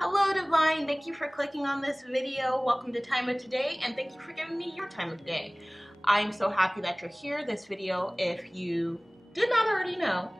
Hello Divine, thank you for clicking on this video. Welcome to Time of Today, and thank you for giving me your time of day. I'm so happy that you're here. This video, if you did not already know,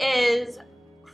is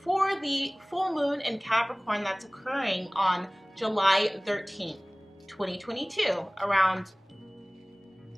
for the full moon in Capricorn that's occurring on July 13th, 2022, around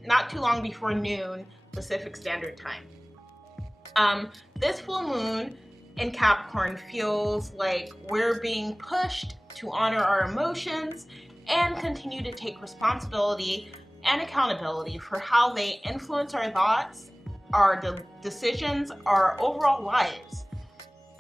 not too long before noon Pacific Standard Time. This full moon in Capricorn feels like we're being pushed to honor our emotions and continue to take responsibility and accountability for how they influence our thoughts, our decisions, our overall lives.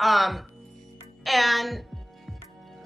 And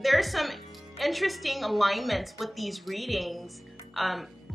there's some interesting alignments with these readings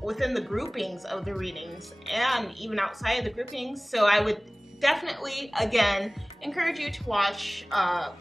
within the groupings of the readings and even outside of the groupings. So I would definitely, again, encourage you to watch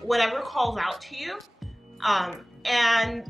whatever calls out to you. And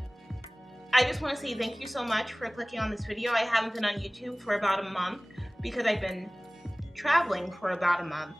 I just want to say thank you so much for clicking on this video. I haven't been on YouTube for about a month because I've been traveling for about a month.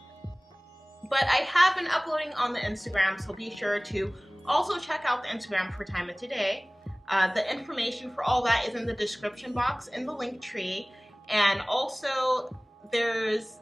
But I have been uploading on the Instagram, so be sure to also check out the Instagram for Time of Today. The information for all that is in the description box in the link tree. And also there's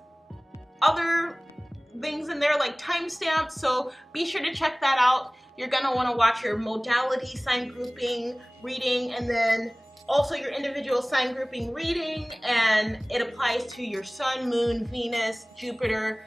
other things in there like timestamps, so be sure to check that out. You're gonna want to watch your modality sign grouping reading and then also your individual sign grouping reading, and it applies to your sun, moon, Venus, Jupiter,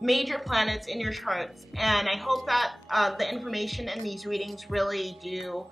major planets in your charts. And I hope that the information in these readings really do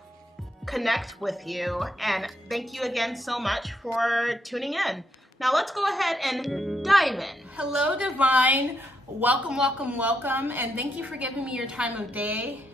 connect with you, and thank you again so much for tuning in. Now let's go ahead and dive in. Hello Divine, welcome, welcome, welcome, and thank you for giving me your time of day.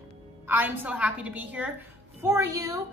I'm so happy to be here for you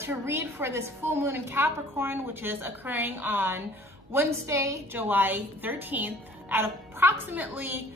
to read for this full moon in Capricorn, which is occurring on Wednesday, July 13th at approximately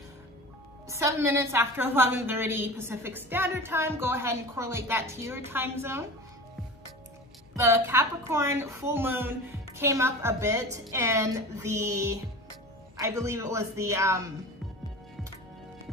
7 minutes after 11:30 Pacific Standard Time. Go ahead and correlate that to your time zone. The Capricorn full moon came up a bit in the, I believe it was the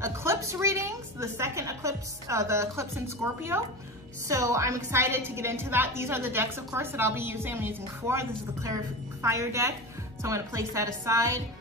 eclipse readings, the second eclipse, the eclipse in Scorpio. So I'm excited to get into that. These are the decks, of course, that I'll be using. I'm using 4. This is the Clarifier deck, so I'm going to place that aside.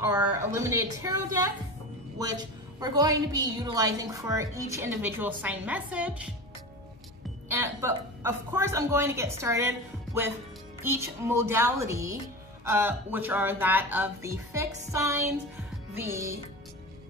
Our Illuminated Tarot deck, which we're going to be utilizing for each individual sign message. But of course, I'm going to get started with each modality, which are that of the fixed signs, the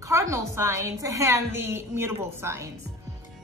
cardinal signs, and the mutable signs.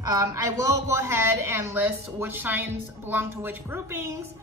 I will go ahead and list which signs belong to which groupings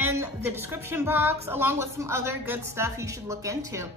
in the description box, along with some other good stuff you should look into.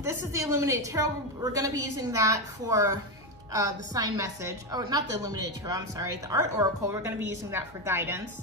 This is the Illuminated Tarot. We're going to be using that for the sign message. Oh, not the Illuminated Tarot, I'm sorry. The Art Oracle, we're going to be using that for guidance.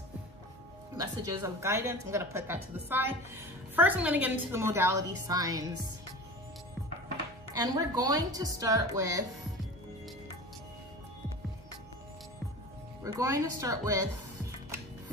Messages of guidance, I'm going to put that to the side. First, I'm going to get into the modality signs. And we're going to start with,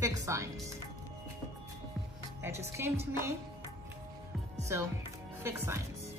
fixed signs. That just came to me. So, fixed signs.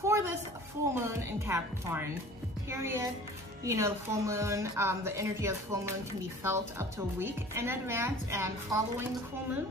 For this full moon in Capricorn, period, you know, the full moon, the energy of the full moon can be felt up to a week in advance and following the full moon.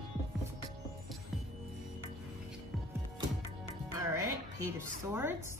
All right, Page of Swords,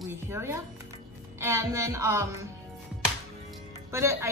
we hear ya. And then, I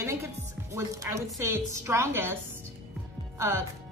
think I would say it's strongest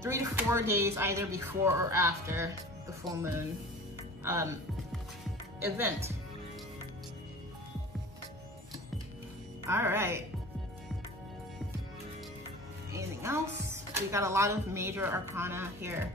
3 to 4 days either before or after the full moon event. All right. Anything else? We got a lot of major arcana here.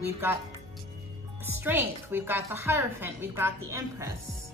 We've got Strength, we've got the Hierophant, we've got the Empress.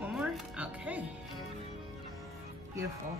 One more? Okay. Beautiful.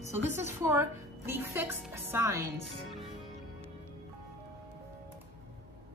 So this is for the fixed signs.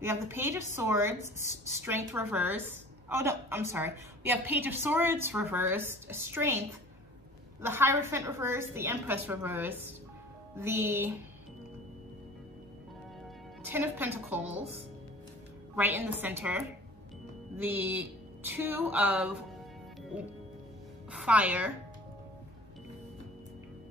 We have the Page of Swords, Strength reverse. Oh no, I'm sorry. We have Page of Swords reversed, Strength, the Hierophant reversed, the Empress reversed, the Ten of Pentacles right in the center, the Two of Fire,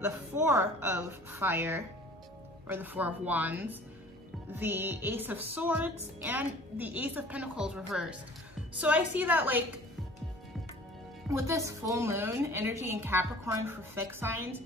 the Four of Fire, or the Four of Wands, the Ace of Swords, and the Ace of Pentacles reversed. So I see that, like, with this full moon energy in Capricorn for fixed signs,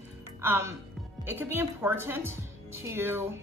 it could be important to,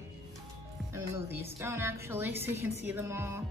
let me move these down actually so you can see them all.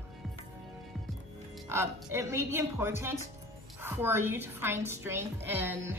It may be important for you to find strength in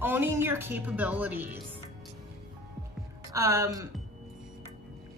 owning your capabilities,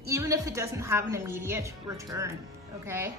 even if it doesn't have an immediate return, okay?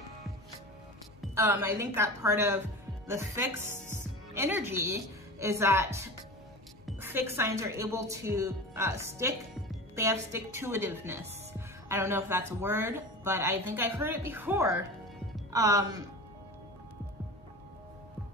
I think that part of the fixed energy is that fixed signs are able to they have stick-to-itiveness. I don't know if that's a word, but I think I've heard it before.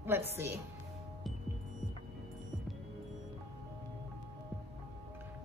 Let's see.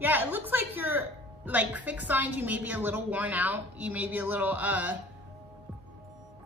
Yeah, it looks like you're, like, fixed signs, you may be a little worn out. You may be a little,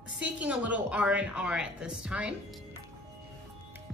seeking a little R&R at this time.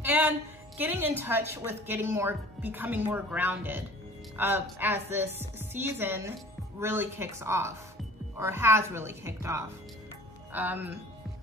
And getting in touch with becoming more grounded as this season really kicks off, or has really kicked off,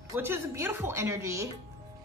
which is a beautiful energy.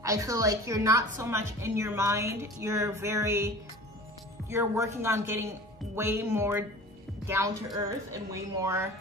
I feel like you're not so much in your mind, you're working on getting way more down to earth and way more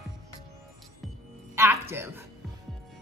active.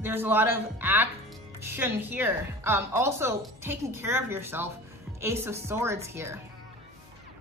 There's a lot of action here. Also taking care of yourself. Ace of Swords here.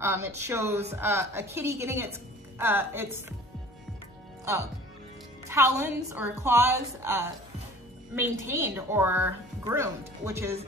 It shows a kitty getting its talons or claws maintained or groomed, which is,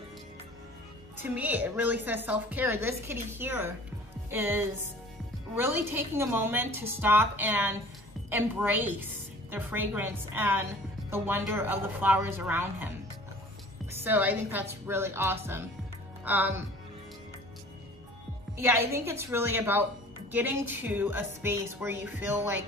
to me, it really says self-care. This kitty here is really taking a moment to stop and embrace the fragrance and the wonder of the flowers around him. So I think that's really awesome. Yeah, I think it's really about getting to a space where you feel like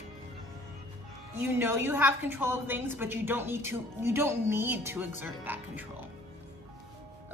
you know you have control of things, but you don't need to exert that control.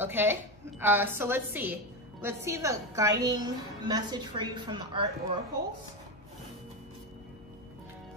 Okay, so let's see the guiding message for you from the Art Oracles.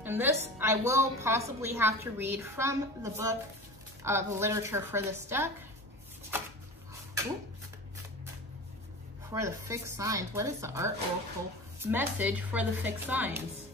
And this I will possibly have to read from the book, the literature for this deck. Ooh. For the fixed signs, what is the Art Oracle message for the fixed signs?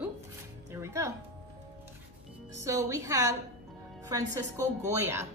Ooh, there we go. So we have Francisco Goya.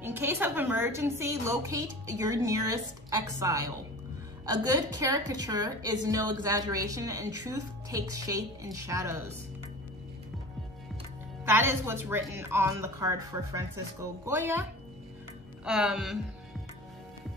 In case of emergency, locate your nearest exile. A good caricature is no exaggeration, and truth takes shape in shadows. That is what's written on the card for Francisco Goya.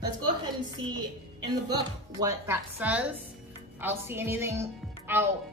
Let's go ahead and see in the book what that says. I'll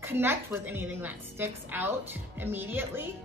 connect with anything that sticks out immediately.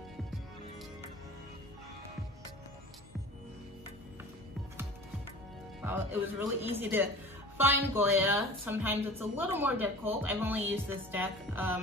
Well, it was really easy to find Goya. Sometimes it's a little more difficult. I've only used this deck a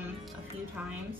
few times.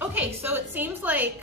Okay, so it seems like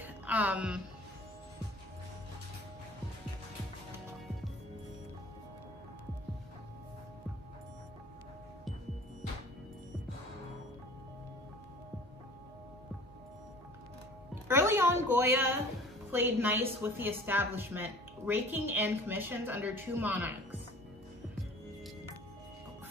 early on, Goya played nice with the establishment, raking in commissions under two monarchs.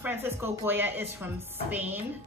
Francisco Goya is from Spain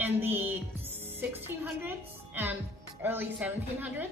in the 1600s and early 1700s.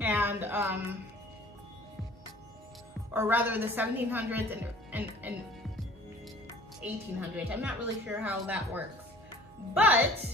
And, or rather the 1700s and 1800s. I'm not really sure how that works. But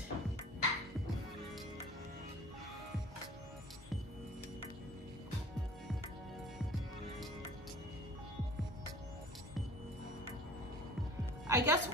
I guess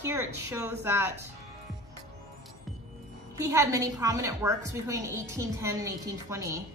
here it shows that he had many prominent works between 1810 and 1820,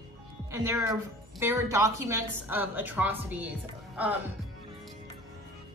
and there were documents of atrocities,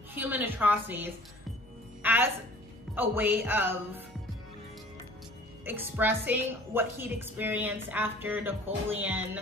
human atrocities, as a way of expressing what he'd experienced after Napoleon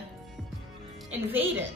invaded,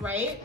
right?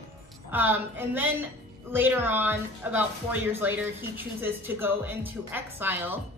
And then later on, about 4 years later, he chooses to go into exile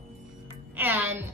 and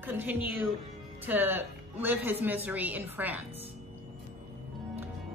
continue to live his misery in France.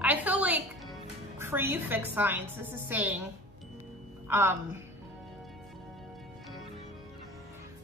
I feel like for you fixed signs, this is saying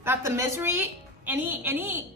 that the misery, any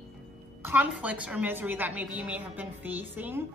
conflicts or misery that maybe you may have been facing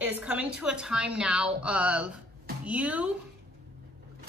is coming to a time now of you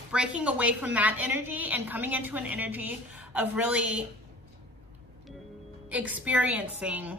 breaking away from that energy and coming into an energy of really experiencing.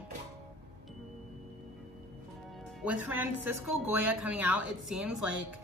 With Francisco Goya coming out, it seems like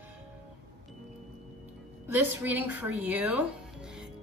this reading for you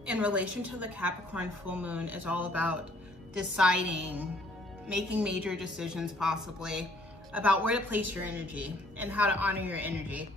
in relation to the Capricorn full moon is all about deciding, making major decisions possibly, about where to place your energy and how to honor your energy.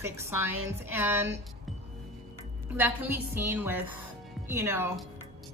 Fixed signs, and that can be seen with, you know,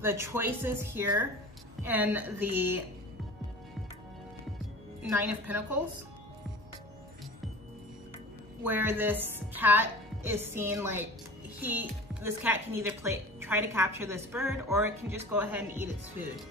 the choices here and the Nine of Pentacles, where this cat is seen like this cat can either try to capture this bird, or it can just go ahead and eat its food.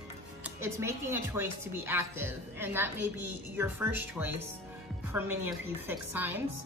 It's making a choice to be active, and that may be your first choice for many of you fixed signs.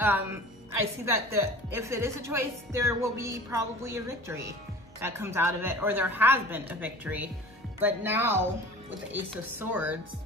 I see that if it is a choice, there will be probably a victory that comes out of it, or there has been a victory. But now, with the Ace of Swords,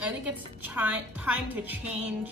I think it's time to change.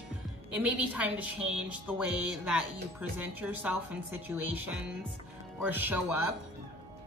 It may be time to change the way that you present yourself in situations or show up,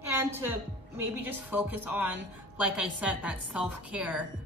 and to maybe just focus on, like I said, that self-care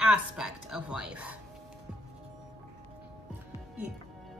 aspect of life.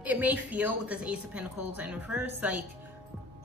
It may feel with this Ace of Pentacles in reverse like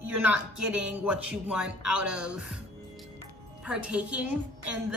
you're not getting what you want out of partaking in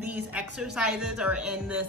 these exercises or in this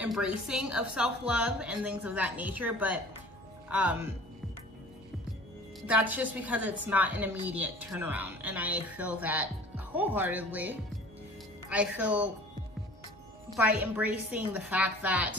embracing of self-love and things of that nature, but that's just because it's not an immediate turnaround. And I feel that wholeheartedly. I feel by embracing the fact that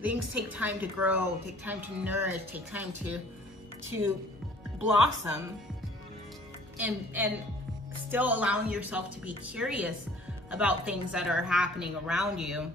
things take time to grow, take time to nourish, take time to blossom, and still allowing yourself to be curious about things that are happening around you,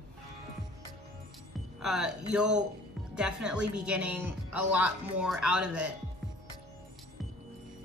you'll definitely be getting a lot more out of it.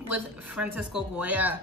With Francisco Goya,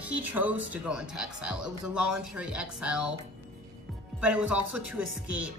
he chose to go into exile. It was a voluntary exile, but it was also to escape,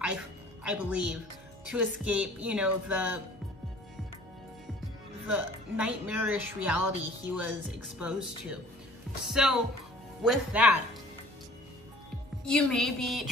I believe, to escape, you know, the nightmarish reality he was exposed to. So with that, you may be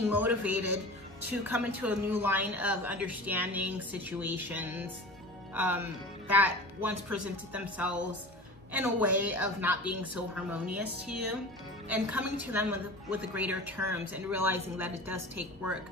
motivated to come into a new line of understanding situations that once presented themselves in a way of not being so harmonious to you, and coming to them with the greater terms, and realizing that it does take work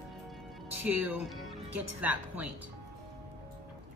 to get to that point.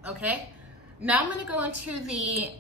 Okay, now I'm going to go into the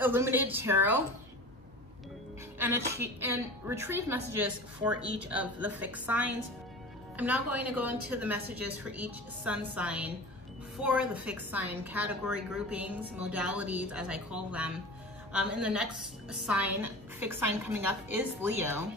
Illuminated Tarot and retrieve messages for each of the fixed signs. I'm now going to go into the messages for each sun sign for the fixed sign category groupings, modalities as I call them. And the next sign, fixed sign coming up, is Leo.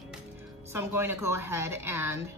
So I'm going to go ahead and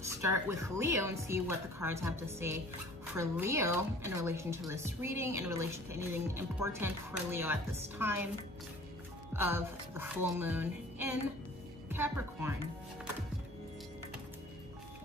start with Leo and see what the cards have to say for Leo in relation to this reading, in relation to anything important for Leo at this time of the full moon in Capricorn.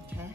Okay.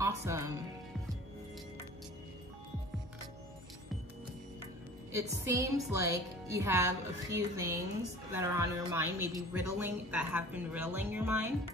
Awesome. it seems like you have a few things that are on your mind, maybe that have been riddling your mind.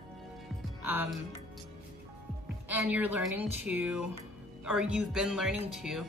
And you're learning to, or you've been learning to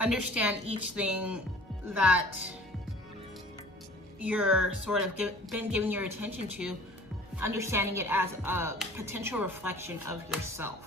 understand each thing that you're sort of been giving your attention to, understanding it as a potential reflection of yourself.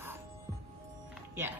Yeah,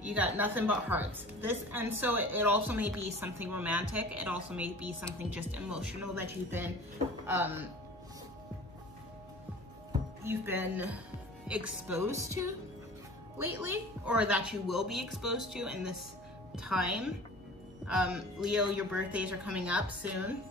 you got nothing but hearts. And so it also may be something romantic. It also may be something just emotional that you've been exposed to lately, or that you will be exposed to in this time. Leo, your birthdays are coming up soon.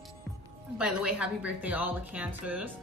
By the way, happy birthday all the Cancers.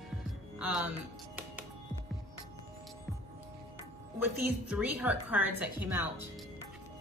With these 3 heart cards that came out,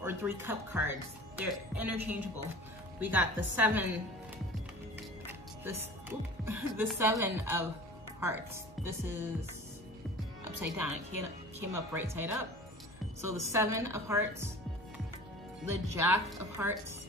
or 3 cup cards, they're interchangeable. We got the 7, the 7 of hearts. This is upside down. It came up right side up. So the 7 of hearts, the Jack of hearts,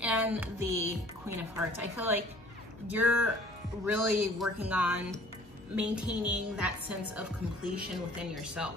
and the Queen of hearts. I feel like you're really working on maintaining that sense of completion within yourself,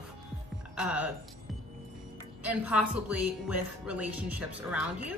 and possibly with relationships around you,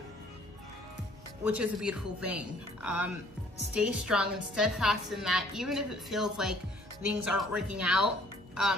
which is a beautiful thing. Stay strong and steadfast in that, even if it feels like things aren't working out.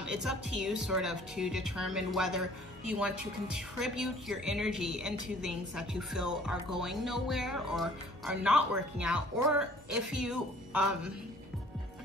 It's up to you sort of to determine whether you want to contribute your energy into things that you feel are going nowhere or are not working out, or if you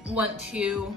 want to,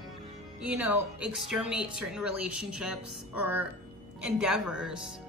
you know, exterminate certain relationships or endeavors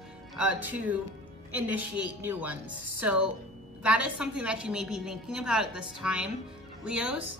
to initiate new ones. So that is something that you may be thinking about at this time, Leos.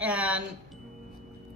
And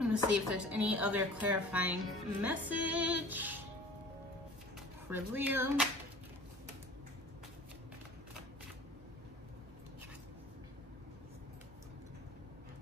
I'm gonna see if there's any other clarifying message for Leo.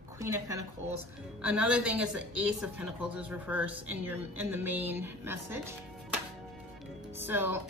Queen of Pentacles. Another thing is the Ace of Pentacles is reversed in the main message. So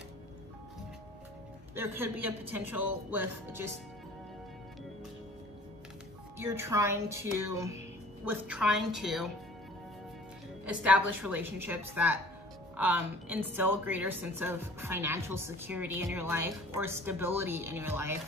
there could be a potential with just trying to establish relationships that instill a greater sense of financial security in your life or stability in your life.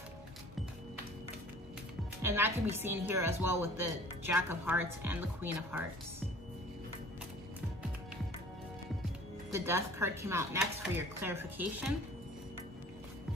And that can be seen here as well with the Jack of Hearts and the Queen of Hearts. The Death card came out next for your clarification.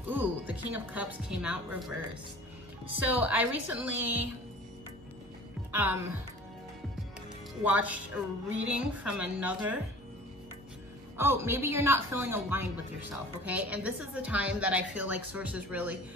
Ooh, the King of Cups came out reversed. So I recently watched a reading from another. Oh, maybe you're not feeling aligned with yourself, okay? And this is the time that I feel like Source is really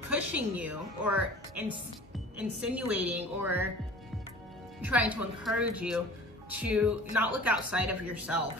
pushing you or insinuating or trying to encourage you to not look outside of yourself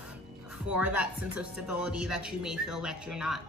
for that sense of stability that you may feel that you're not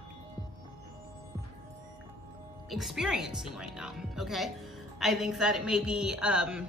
experiencing right now, okay? I think that it may be a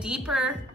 deeper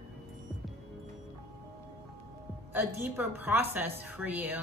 process for you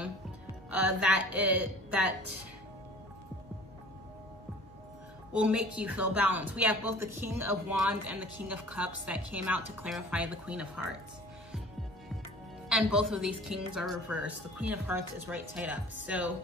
that will make you feel balanced. We have both the King of Wands and the King of Cups that came out to clarify the Queen of Hearts. And both of these kings are reversed. The Queen of Hearts is right side up. So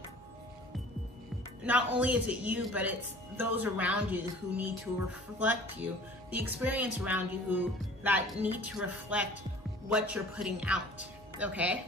not only is it you, but it's those around you who need to reflect you, the experience around you that need to reflect what you're putting out, okay?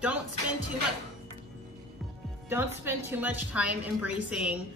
Don't spend too much time embracing.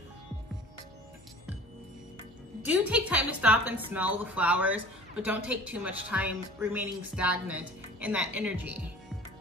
Do take time to stop and smell the flowers, but don't take too much time remaining stagnant in that energy.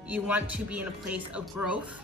You want to be in a place of growth.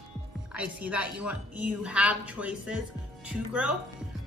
I see that you have choices to grow,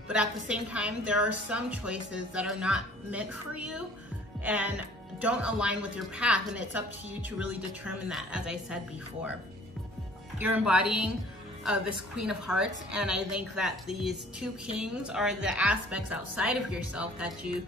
but at the same time, there are some choices that are not meant for you and don't align with your path, and it's up to you to really determine that, as I said before. You're embodying this Queen of Hearts, and I think that these two kings are the aspects outside of yourself that you've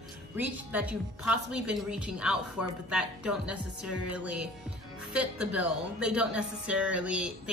possibly been reaching out for, but that don't necessarily fit the bill. They don't necessarily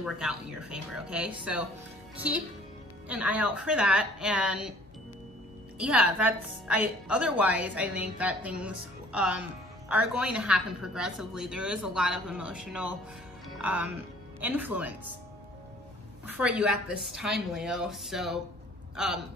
work out in your favor, okay? So keep an eye out for that. And yeah, otherwise I think that things are going to happen progressively. There is a lot of emotional influence for you at this time, Leo. So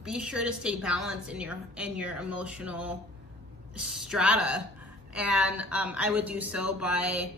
be sure to stay balanced in your emotional strata, and I would do so by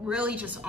really just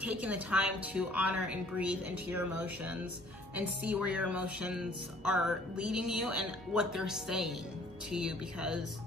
taking the time to honor and breathe into your emotions and see where your emotions are leading you and what they're saying to you, because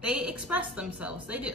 they express themselves. They do.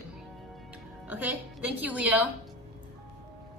Okay, thank you, Leo.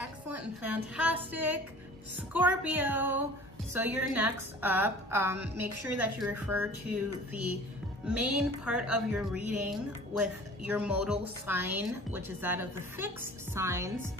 Excellent and fantastic. Scorpio, so you're next up. Make sure that you refer to the main part of your reading with your modal sign, which is that of the fixed signs.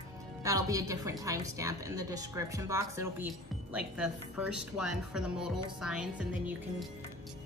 That'll be a different timestamp in the description box. It'll be like the first one for the modal signs, and then you can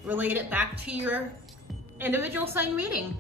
relate it back to your individual sign reading.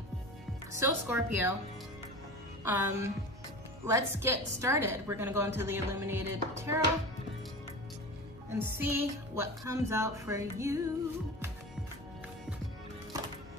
So Scorpio, let's get started. We're gonna go into the Illuminated Tarot and see what comes out for you.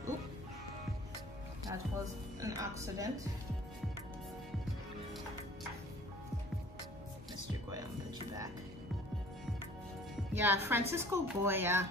Oop, that was an accident. Mr. Goya, I'll put you back. Yeah, Francisco Goya.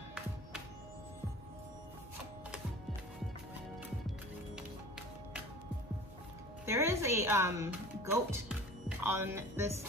There is a goat on this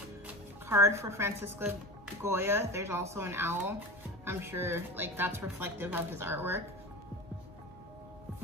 card for Francisco Goya. There's also an owl. I'm sure like that's reflective of his artwork.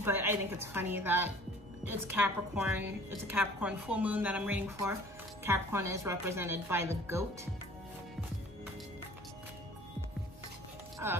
But I think it's funny that it's Capricorn. It's a Capricorn full moon that I'm reading for. Capricorn is represented by the goat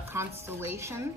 constellation.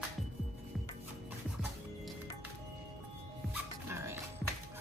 All right,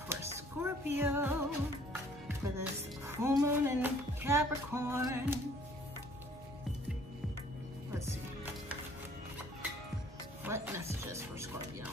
for Scorpio, for this full moon in Capricorn. Let's see. What messages for Scorpio?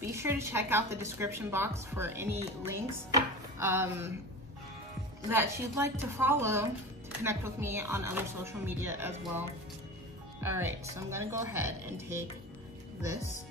Be sure to check out the description box for any links that you'd like to follow to connect with me on other social media as well. All right, so I'm gonna go ahead and take this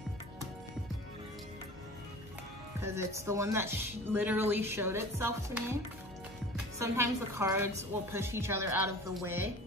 because it's the one that literally showed itself to me. Sometimes the cards will push each other out of the way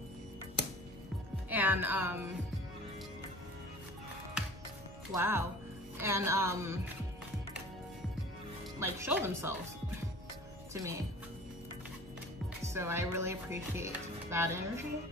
and wow, and like show themselves to me. So I really appreciate that energy.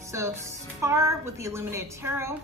So far with the Illuminated Tarot,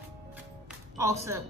also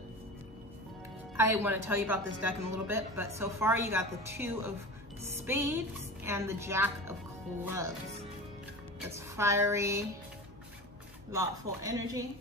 I want to tell you about this deck in a little bit, but so far you got the Two of Spades and the Jack of Clubs. That's fiery, thoughtful energy.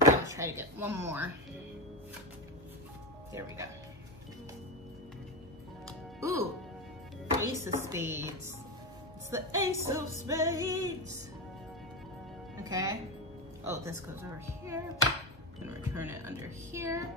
I'll try to get one more. There we go. Ooh, Ace of Spades. It's the Ace of Spades. Okay. Oh, this goes over here. I'm gonna return it under here.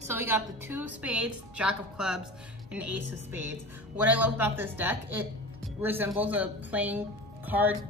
So we got the Two of Spades, Jack of Clubs, and Ace of Spades. What I love about this deck, it resembles a playing card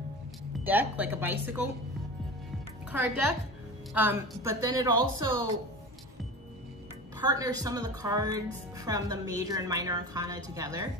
deck, like a bicycle card deck. But then it also partners some of the cards from the major and minor arcana together,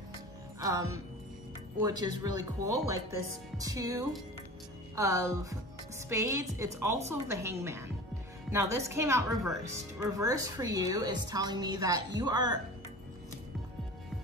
which is really cool. Like this Two of Spades, it's also the Hangman. Now this came out reversed. Reverse for you is telling me that you are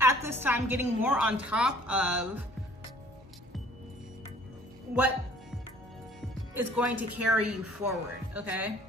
at this time getting more on top of what is going to carry you forward, okay?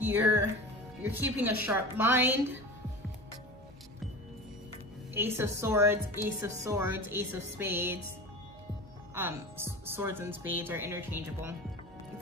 You're keeping a sharp mind. Ace of Swords, Ace of Swords, Ace of Spades. Swords and spades are interchangeable.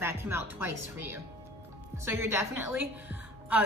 that came out twice for you. So you're definitely,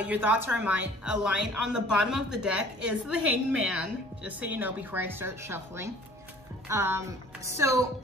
your thoughts are aligned. On the bottom of the deck is the Hangman, just so you know before I start shuffling. So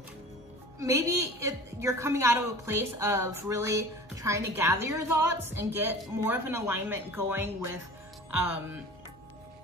maybe you're coming out of a place of really trying to gather your thoughts and get more of an alignment going with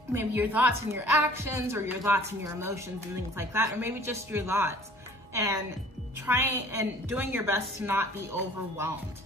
maybe your thoughts and your actions, or your thoughts and your emotions and things like that, or maybe just your thoughts, and trying and doing your best to not be overwhelmed.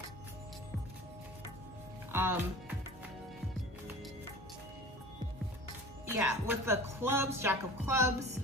Yeah, with the clubs, Jack of Clubs.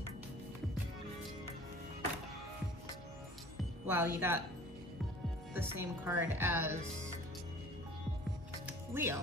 Wow, you got the same card as Leo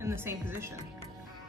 in the same position.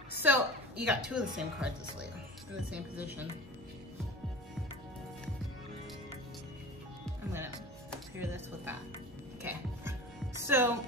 So you got two of the same cards as Leo in the same position. I'm gonna pair this with that. Okay, so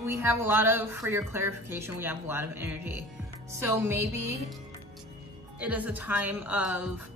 we have a lot of, for your clarification, we have a lot of energy. So maybe it is a time of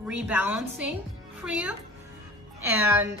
rebalancing for you. And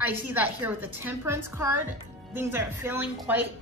I see that here with the Temperance card. Things aren't feeling quite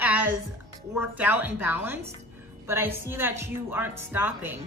as worked out and balanced, but I see that you aren't stopping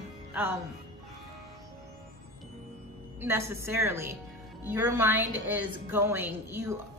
necessarily. Your mind is going,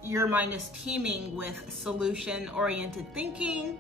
your mind is teeming with solution-oriented thinking,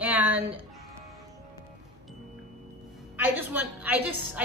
and I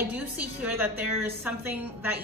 do see here that there's something that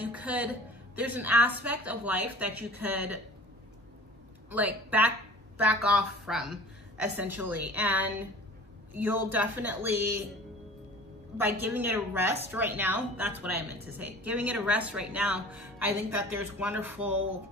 there's an aspect of life that you could like back off from, essentially, and you'll definitely, by giving it a rest right now, that's what I meant to say, giving it a rest right now, I think that there's wonderful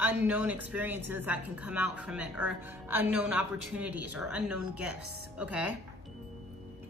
unknown experiences that can come out from it, or unknown opportunities or unknown gifts, okay?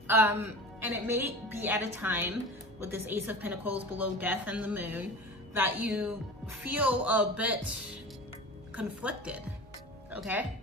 And it may be at a time with this Ace of Pentacles below Death and the Moon that you feel a bit conflicted, okay?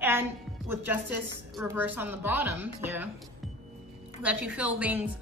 And with Justice reverse on the bottom here, that you feel things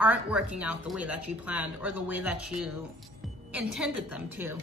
aren't working out the way that you planned or the way that you intended them to.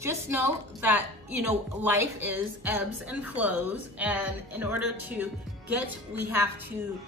Just know that, you know, life is ebbs and flows, and in order to get, we have to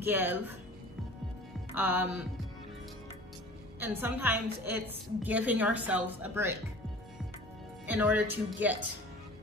give. And sometimes it's giving ourselves a break in order to get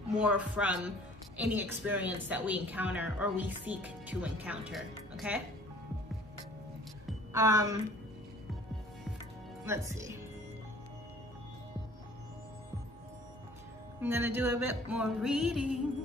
more from any experience that we encounter or we seek to encounter, okay? Let's see. I'm gonna do a bit more reading.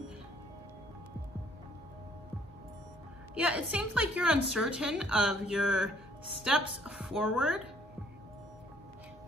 Yeah, it seems like you're uncertain of your steps forward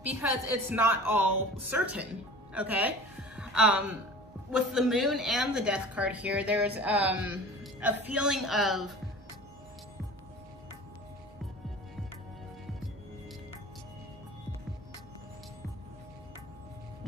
because it's not all certain, okay? With the Moon and the Death card here, there's a feeling of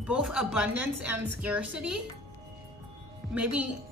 both abundance and scarcity. Maybe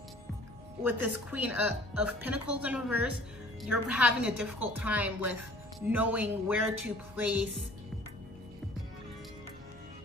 with this Queen of Pentacles in reverse, you're having a difficult time with knowing where to place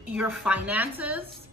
your finances,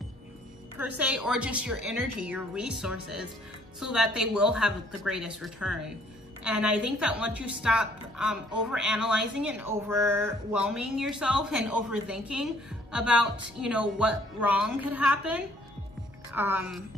per se, or just your energy, your resources, so that they will have the greatest return. And I think that once you stop over-analyzing and overwhelming yourself and overthinking about, you know, what wrong could happen, I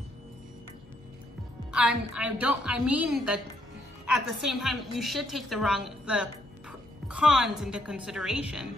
mean that at the same time, you should take the cons into consideration,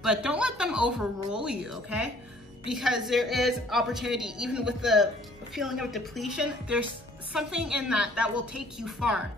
but don't let them overrule you, okay? Because there is opportunity, even with the feeling of depletion, there's something in that will take you far,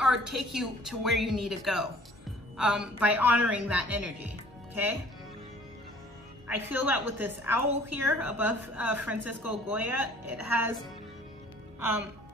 or take you to where you need to go, by honoring that energy, okay? I feel that with this owl here above Francisco Goya, it has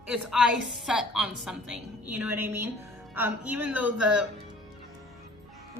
its eyes set on something, you know what I mean? Even though the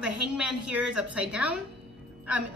Hangman here is upside down,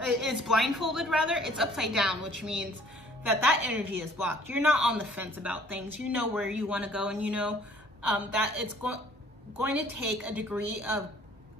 it's blindfolded rather, it's upside down, which means that energy is blocked. You're not on the fence about things. You know where you want to go, and you know that it's going to take a degree of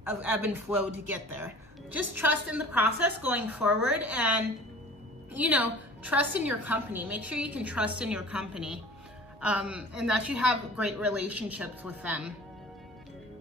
of ebb and flow to get there. Just trust in the process going forward, and you know, trust in your company. Make sure you can trust in your company, and that you have great relationships with them,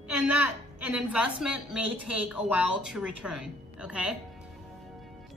and that an investment may take a while to return, okay?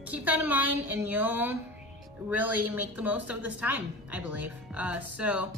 Keep that in mind and you'll really make the most of this time, I believe. So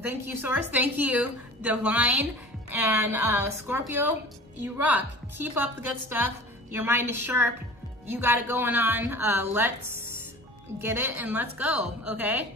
thank you, Source. Thank you, Divine. And Scorpio, you rock. Keep up the good stuff. Your mind is sharp. You got it going on. Let's get it and let's go, okay?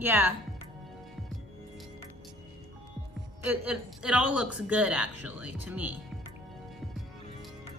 Yeah. It all looks good, actually, to me.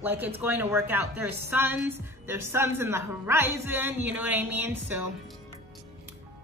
Like it's going to work out. There's suns in the horizon, you know what I mean? So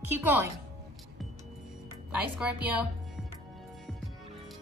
keep going. Bye, Scorpio.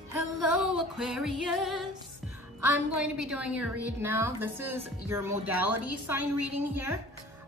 Hello, Aquarius. I'm going to be doing your read now. This is your modality sign reading here,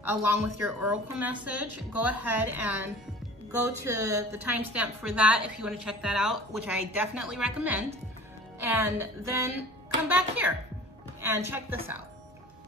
along with your oracle message. Go ahead and go to the timestamp for that if you want to check that out, which I definitely recommend. And then come back here and check this out.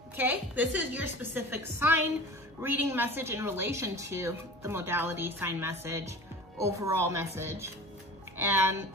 Okay, this is your specific sign reading message in relation to the modality sign message, overall message. And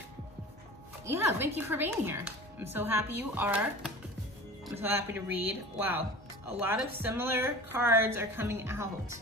yeah, thank you for being here. I'm so happy you are. I'm so happy to read. Wow, a lot of similar cards are coming out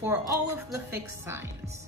for all of the fixed signs.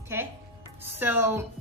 Okay, so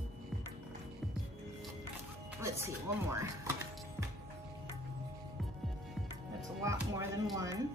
let's see, one more. That's a lot more than one.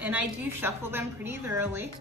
And I do shuffle them pretty thoroughly.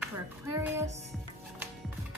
For Aquarius,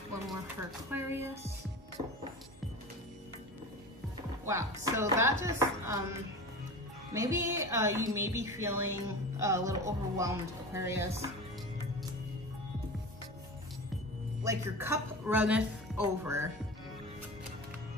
one more for Aquarius. Wow, so that just, maybe you may be feeling a little overwhelmed, Aquarius. Like your cup runneth over.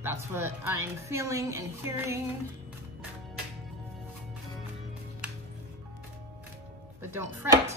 That's what I'm feeling and hearing. But don't fret.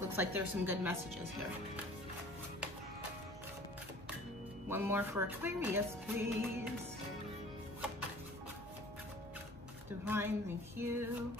Looks like there's some good messages here. One more for Aquarius, please. Divine, thank you.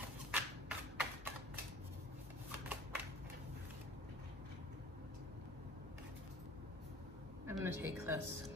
I'm gonna take this.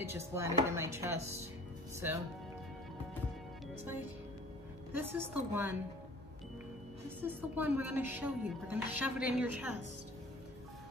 It just landed in my chest. So it's like, this is the one. This is the one we're gonna show you. We're gonna shove it in your chest.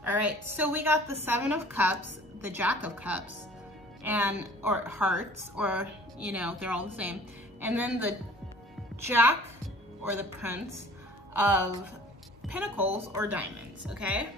All right, so we got the Seven of Cups, the Jack of Cups, or Hearts, or, you know, they're all the same. And then the Jack, or the Prince of Pentacles, or Diamonds, okay?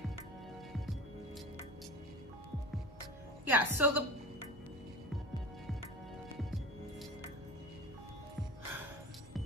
Yeah, so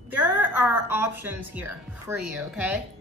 there are options here for you, okay?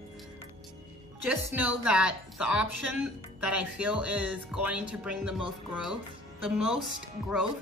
Just know that the option that I feel is going to bring the most growth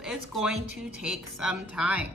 is going to take some time,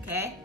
okay?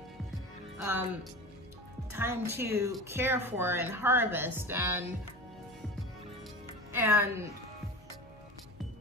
Time to care for and harvest and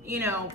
you know,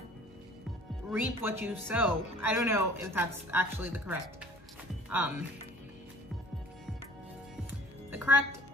reap what you sow. I don't know if that's actually the correct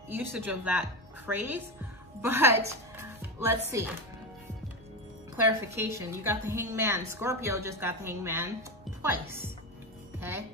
usage of that phrase, but let's see. Clarification, you got the Hangman. Scorpio just got the Hangman twice, okay?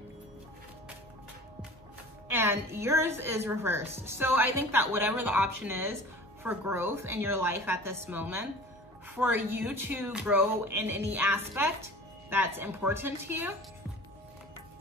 And yours is reversed. So I think that whatever the option is for growth in your life at this moment, for you to grow in any aspect that's important to you,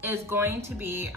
is going to be,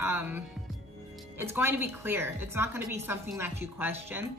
it's going to be clear. It's not going to be something that you question,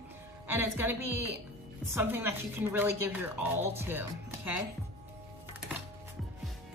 and it's going to be something that you can really give your all to, okay?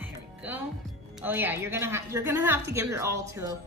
There we go. Oh yeah, you're gonna have to give your all to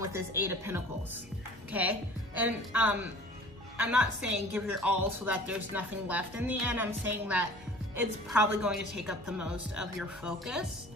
with this Eight of Pentacles, okay? And I'm not saying give your all so that there's nothing left in the end. I'm saying that it's probably going to take up the most of your focus,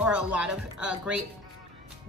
or a lot of, a great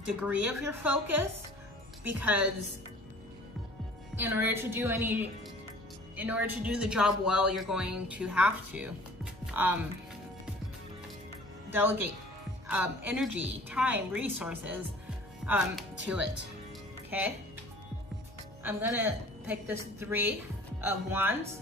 degree of your focus, because in order to do the job well, you're going to have to delegate energy, time, resources to it, okay? I'm gonna pick this Three of Wands.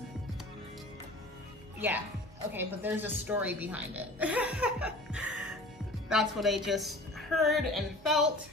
Yeah, okay, but there's a story behind it. That's what I just heard and felt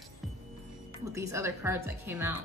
with these other cards that came out.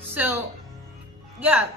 So, yeah,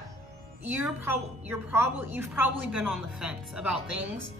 you've probably been on the fence about things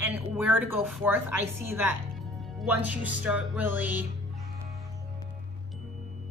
and where to go forth. I see that once you start really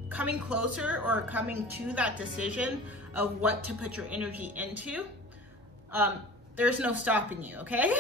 coming closer or coming to that decision of what to put your energy into, there's no stopping you, okay?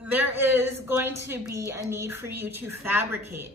There is going to be a need for you to fabricate,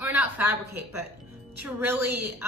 or not fabricate, but to really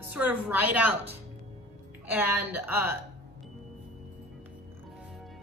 sort of write out and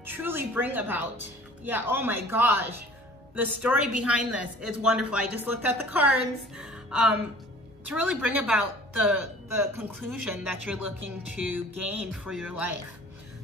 truly bring about, yeah, oh my gosh, the story behind this is wonderful. I just looked at the cards. To really bring about the conclusion that you're looking to gain for your life.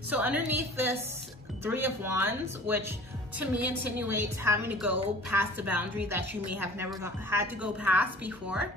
So underneath this Three of Wands, which to me insinuates having to go past a boundary that you may have never had to go past before,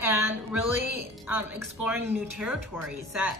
and really exploring new territories that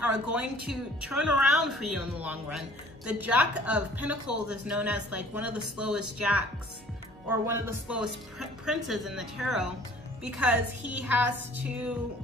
are going to turn around for you in the long run. The Jack of Pentacles is known as like one of the slowest jacks, or one of the slowest princes in the tarot, because he has to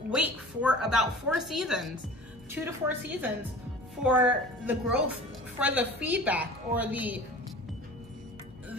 wait for about 4 seasons, 2 to 4 seasons, for the growth, for the feedback, or the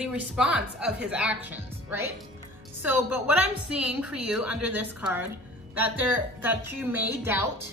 response of his actions, right? So, but what I'm seeing for you under this card, that you may doubt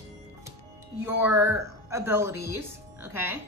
your abilities, okay?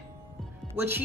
Which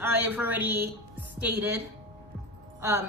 I've already stated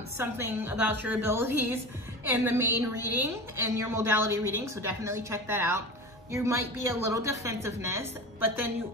something about your abilities in the main reading and your modality reading, so definitely check that out. You might be a little defensiveness, but then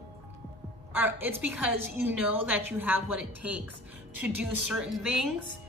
it's because you know that you have what it takes to do certain things,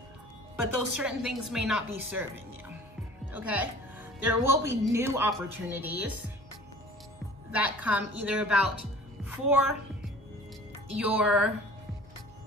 but those certain things may not be serving you, okay? There will be new opportunities that come either about for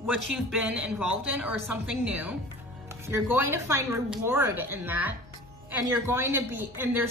what you've been involved in, or something new. You're going to find reward in that, and there's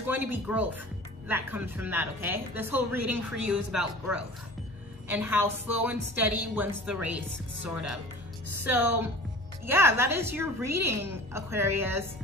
going to be growth that comes from that, okay? This whole reading for you is about growth and how slow and steady wins the race, sort of. So yeah, that is your reading, Aquarius.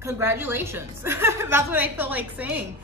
Congratulations. That's what I feel like saying.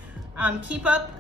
Keep up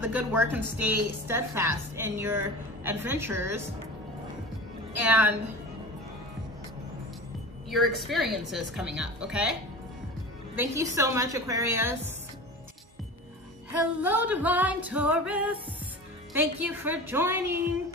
the good work and stay steadfast in your adventures and your experiences coming up, okay? Thank you so much, Aquarius. Hello, Divine Taurus. Thank you for joining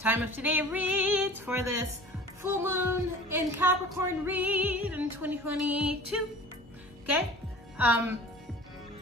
Time of Today reads for this full moon in Capricorn read in 2022, okay?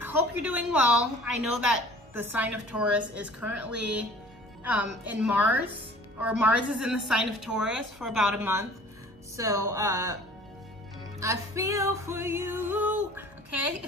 Hope you're doing well. I know that the sign of Taurus is currently in Mars, or Mars is in the sign of Taurus for about a month. So I feel for you, okay?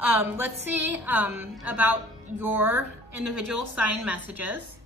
Let's see about your individual sign messages.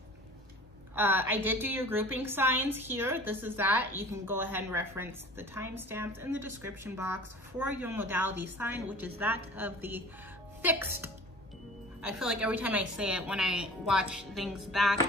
I did do your grouping signs here. This is that. You can go ahead and reference the timestamps in the description box for your modality sign, which is that of the fixed. I feel like every time I say it, when I watch things back,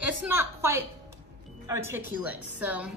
it's not quite articulate. So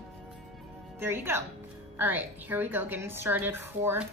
there you go. All right, here we go, getting started for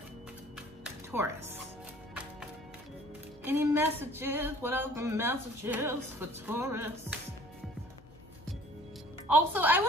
Taurus. Any messages? What are the messages for Taurus? Also, I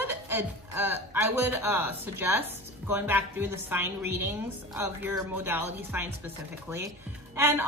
would suggest going back through the sign readings of your modality sign specifically, and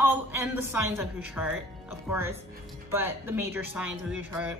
the signs of your chart, of course, but the major signs of your chart.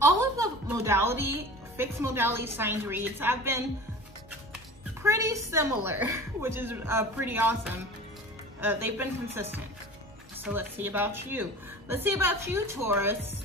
All of the fixed modality signs reads have been pretty similar, which is pretty awesome. They've been consistent. So let's see about you. Let's see about you, Taurus.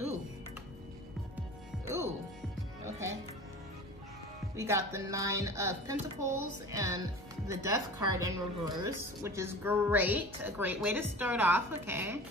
Ooh. Ooh. Okay. We got the 9 of Pentacles and the Death card in reverse, which is great. A great way to start off, okay?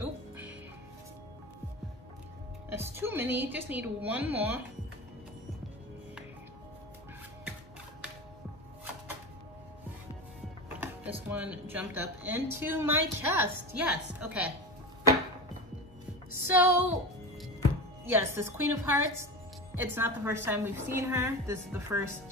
Ooh. That's too many. Just need one more. This one jumped up into my chest. Yes, okay. So, yes, this Queen of Hearts, it's not the first time we've seen her. This is the first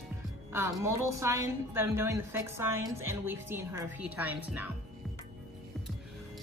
modal sign that I'm doing, the fixed signs, and we've seen her a few times now.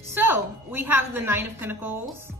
So, we have the 9 of Pentacles,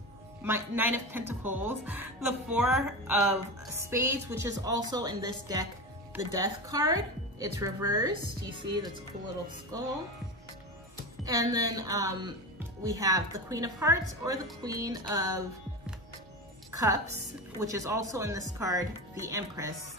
the 4 of Spades, which is also in this deck, the Death card. It's reversed. You see, that's a cool little skull. And then we have the Queen of Hearts or the Queen of Cups, which is also in this card, the Empress.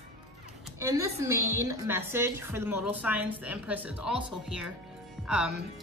In this main message for the modal signs, the Empress is also here.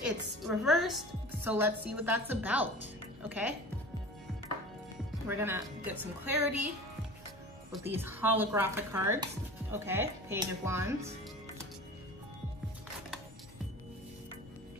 It's reversed, so let's see what that's about, okay? We're gonna get some clarity with these holographic cards, okay? Page of Wands.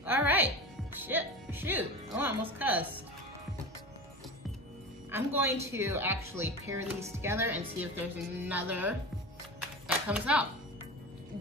All right, shoot, oh, I almost cussed. I'm going to actually pair these together and see if there's another that comes out.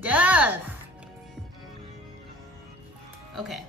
Death. Okay,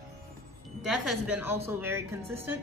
Death has been also very consistent.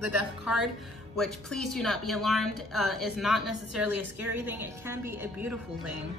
The Death card, which please do not be alarmed, is not necessarily a scary thing. It can be a beautiful thing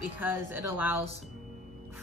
because it allows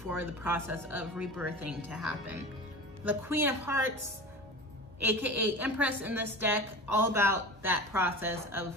for the process of rebirthing to happen. The Queen of Hearts, aka Empress in this deck, all about that process of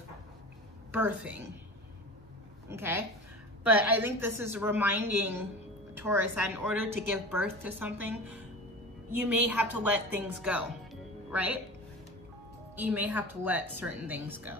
birthing, okay? But I think this is reminding Taurus that in order to give birth to something, you may have to let things go, right? You may have to let certain things go.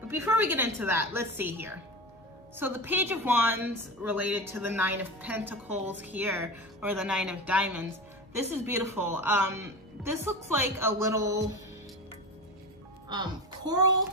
But before we get into that, let's see here. So the Page of Wands related to the 9 of Pentacles here, or the 9 of Diamonds. This is beautiful. This looks like a little coral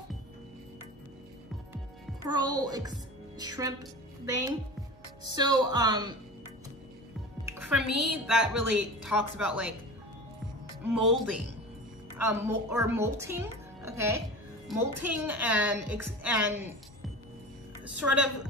shrimp thing. So for me, that really talks about like molding, or molting, okay? Molting and sort of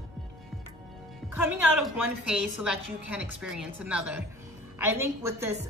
coming out of one phase so that you can experience another. I think with this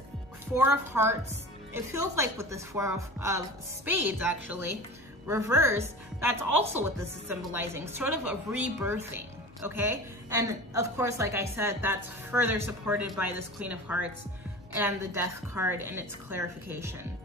4 of Hearts, it feels like with this 4 of Spades actually, reverse, that's also what this is symbolizing, sort of a rebirthing, okay? And of course, like I said, that's further supported by this Queen of Hearts and the Death card and its clarification.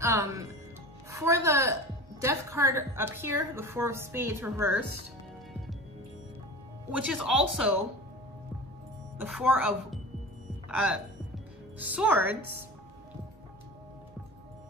For the Death card up here, the 4 of Spades reversed, which is also the 4 of Swords,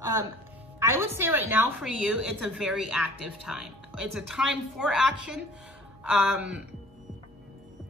I would say right now for you, it's a very active time. It's a time for action.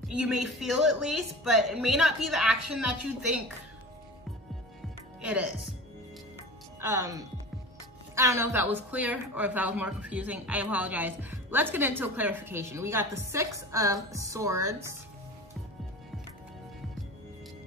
You may feel at least, but it may not be the action that you think it is. I don't know if that was clear or if that was more confusing. I apologize. Let's get into a clarification. We got the 6 of Swords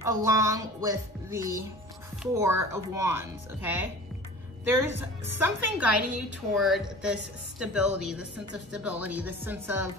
along with the 4 of Wands, okay? There's something guiding you toward this stability, this sense of stability, this sense of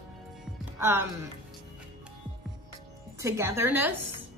togetherness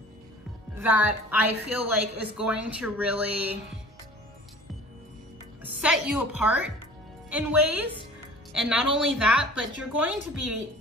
that I feel like is going to really set you apart in ways. And not only that, but you're going to be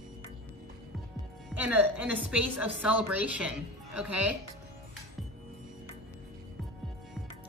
in a space of celebration, okay?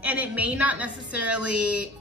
And it may not necessarily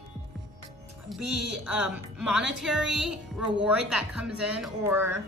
be monetary reward that comes in, or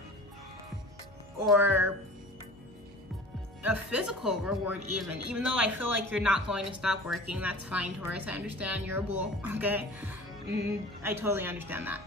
a physical reward even though I feel like you're not going to stop working. That's fine, Taurus. I understand you're a bull, okay? I totally understand that.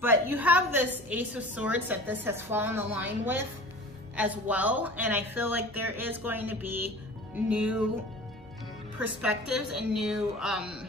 But you have this Ace of Swords that this has fallen in line with as well, and I feel like there is going to be new perspectives and new, I'm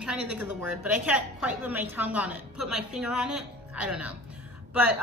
trying to think of the word, but I can't quite put my tongue on it, put my finger on it, I don't know. But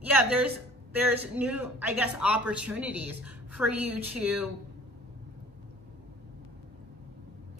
yeah, there's new, I guess, opportunities for you to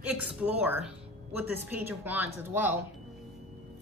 explore with this Page of Wands as well,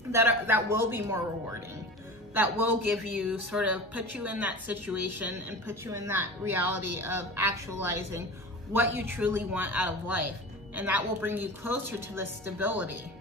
that will be more rewarding, that will give you, sort of put you in that situation and put you in that reality of actualizing what you truly want out of life. And that will bring you closer to the stability,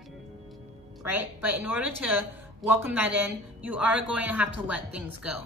right? But in order to welcome that in, you are going to have to let things go.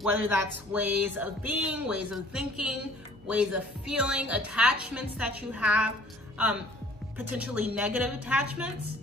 Whether that's ways of being, ways of thinking, ways of feeling, attachments that you have, potentially negative attachments,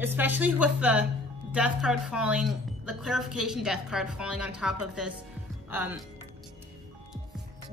especially with the Death card falling, the clarification Death card falling on top of this,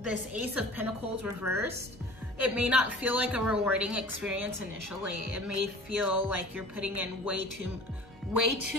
this Ace of Pentacles reversed. It may not feel like a rewarding experience initially. It may feel like you're putting in way too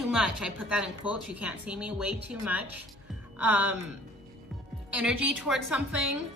much. I put that in quotes, you can't see me, way too much energy towards something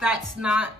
that's not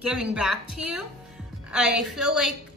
giving back to you. I feel like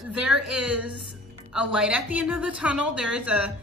there is a light at the end of the tunnel. There is a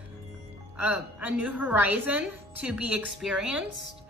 new horizon to be experienced,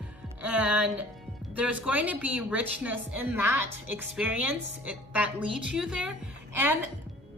and there's going to be richness in that experience that leads you there. And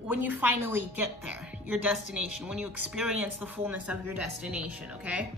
when you finally get there, your destination, when you experience the fullness of your destination, okay?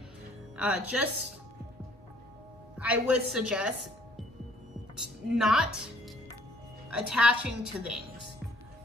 I would suggest not attaching to things,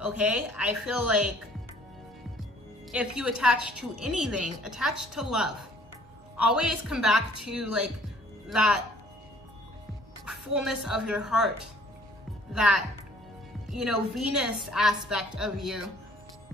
okay? I feel like if you attach to anything, attach to love. Always come back to like that fullness of your heart, that, you know, Venus aspect of you,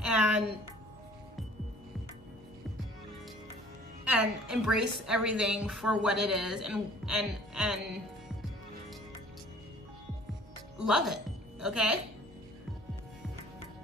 and embrace everything for what it is, and love it, okay?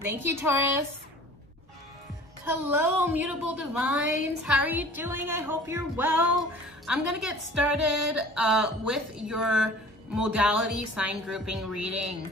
Thank you, Taurus. Hello, Mutable Divines. How are you doing? I hope you're well. I'm gonna get started with your modality sign grouping reading.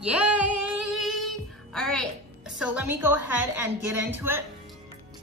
Yay! All right, so let me go ahead and get into it.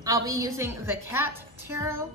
I'll be using the Cat Tarot.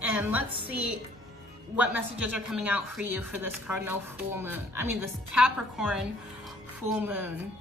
And let's see what messages are coming out for you for this Cardinal full moon. I mean, this Capricorn full moon,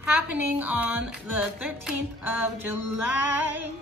happening on the 13th of July.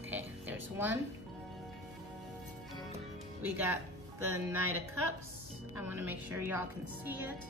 Okay, there's one. We got the Knight of Cups. I want to make sure y'all can see it.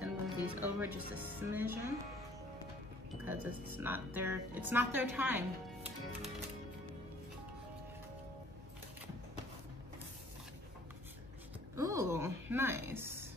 I'm gonna move these over just a smidgen because it's not their time. Ooh, nice.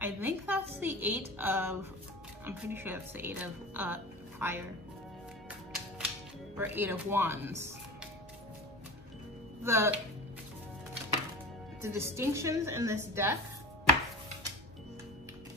I think that's the 8 of, I'm pretty sure that's the 8 of fire, or 8 of Wands. The distinctions in this deck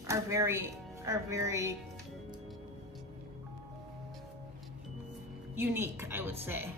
are very unique, I would say.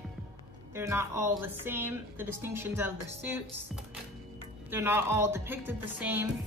They're not all the same. The distinctions of the suits, they're not all depicted the same.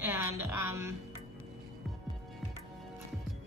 And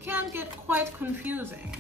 can get quite confusing.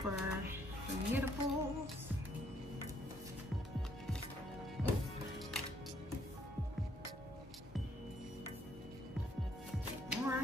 For the mutables. More.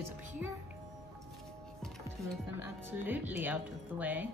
these up here. Move them absolutely out of the way.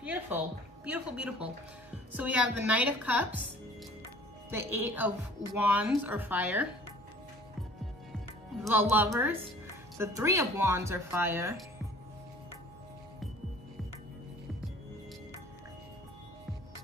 Beautiful, beautiful, beautiful. So we have the Knight of Cups, the Eight of Wands or fire, the Lovers, the Three of Wands or fire,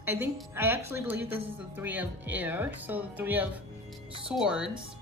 I actually believe this is the Three of Air, so the Three of Swords,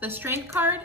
the Strength card,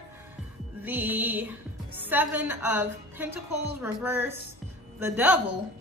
the Seven of Pentacles reverse, the Devil,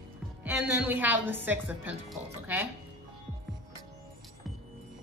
and then we have the Six of Pentacles, okay?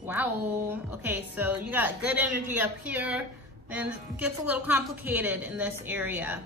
Wow, okay, so you got good energy up here, then it gets a little complicated in this area.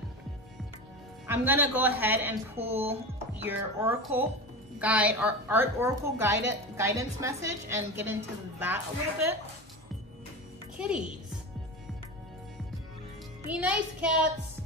I'm gonna go ahead and pull your Oracle guide, or Art Oracle guidance message and get into that a little bit. Kitties. Be nice, cats.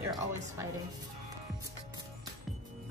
They're always fighting.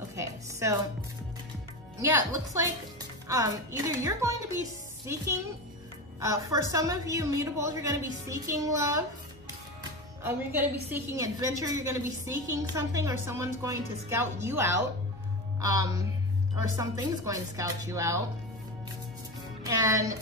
Okay, so yeah, it looks like either you're going to be seeking, for some of you mutables, you're going to be seeking love. You're going to be seeking adventure. You're going to be seeking something, or someone's going to scout you out, or something's going to scout you out. And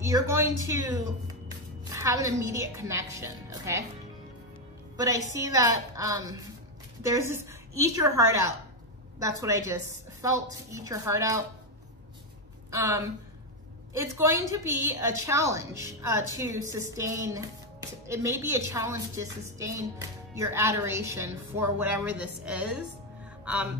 you're going to have an immediate connection, okay? But I see that there's this, eat your heart out. That's what I just felt, eat your heart out. It's going to be a challenge to sustain, it may be a challenge to sustain your adoration for whatever this is.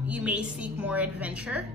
You may seek more adventure.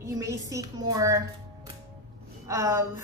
You may seek more of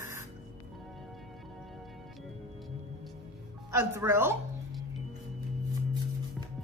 a thrill.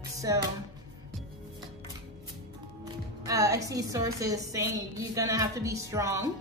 So I see sources saying you're gonna have to be strong,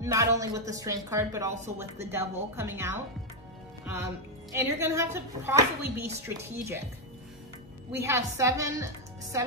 not only with the Strength card, but also with the Devil coming out. And you're gonna have to possibly be strategic. We have seven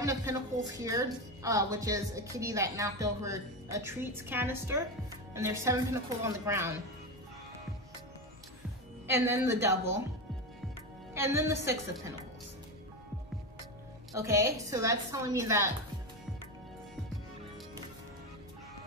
of Pentacles here, which is a kitty that knocked over a treats canister, and there's 7 Pentacles on the ground. And then the Devil, and then the 6 of Pentacles. Okay, so that's telling me that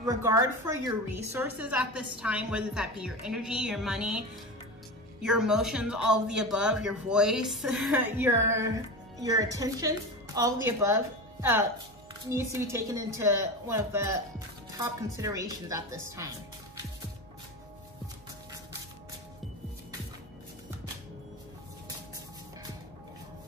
regard for your resources at this time, whether that be your energy, your money, your emotions, all of the above, your voice, your attention, all of the above, needs to be taken into one of the top considerations at this time.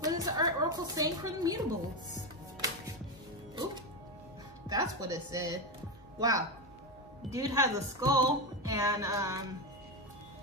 What is the Art Oracle saying for the mutables? Oh, that's what it said. Wow. Dude has a skull, and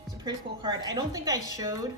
it's a pretty cool card. I don't think I showed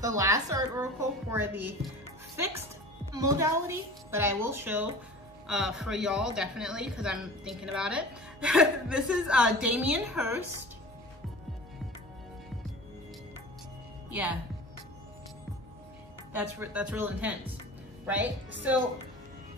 the last Art Oracle for the fixed modality, but I will show for y'all definitely, because I'm thinking about it. This is Damien Hirst. Yeah. That's real intense, right? So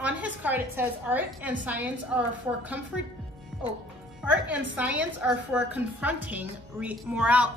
on his card it says art and science are for confronting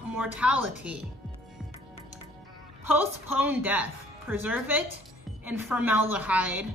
mortality. Postpone death, preserve it in formaldehyde,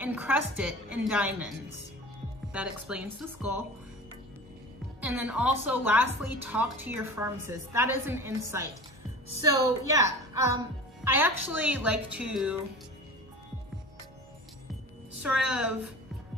encrust it in diamonds. That explains the skull. And then also lastly, talk to your pharmacist. That is an insight. So yeah, I actually like to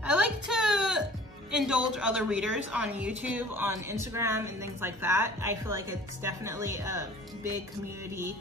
I like to indulge other readers on YouTube, on Instagram, and things like that. I feel like it's definitely a big community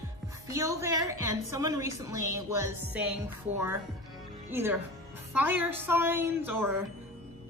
feel there. And someone recently was saying for either fire signs or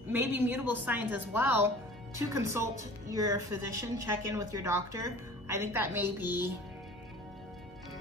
maybe mutable signs as well, to consult your physician, check in with your doctor. I think that may be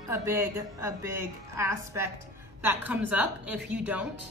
a big aspect that comes up. If you don't,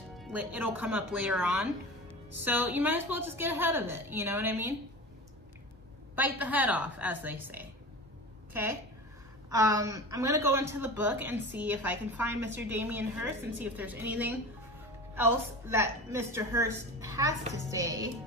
it'll come up later on. So you might as well just get ahead of it, you know what I mean? Bite the head off, as they say, okay? I'm gonna go into the book and see if I can find Mr. Damien Hirst and see if there's anything else that Mr. Hirst has to say.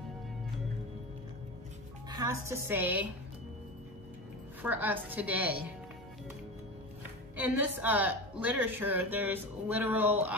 has to say for us today. In this literature, there's literal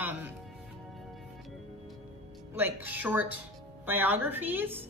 like short biographies,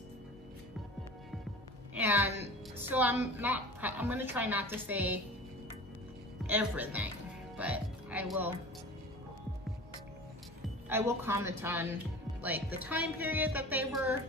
and so I'm gonna try not to say everything, but I will comment on like the time period that they were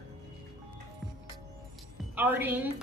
arting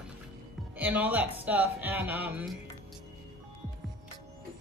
and all that stuff, and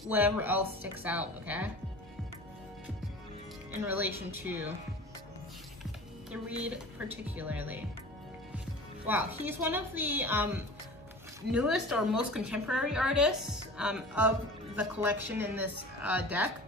whatever else sticks out, okay? In relation to the read particularly. Wow, he's one of the newest or most contemporary artists of the collection in this deck.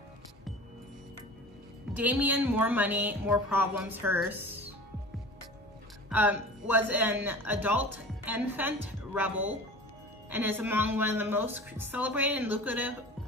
Damien, More Money, More Problems, Hearst, was an adult infant rebel and is among one of the most celebrated and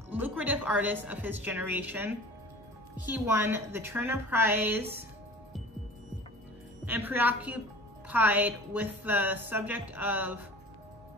lucrative artists of his generation. He won the Turner Prize and preoccupied with the subject of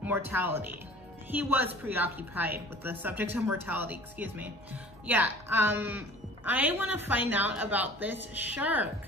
mortality. He was preoccupied with the subject of mortality, excuse me. Yeah, I want to find out about this shark,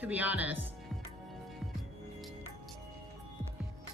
to be honest.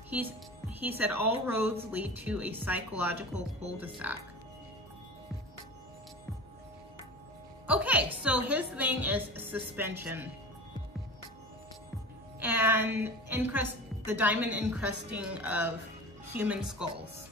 He said all roads lead to a psychological cul-de-sac. Okay, so his thing is suspension and the diamond encrusting of human skulls.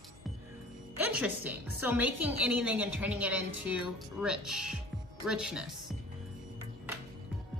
Interesting. So making anything and turning it into richness.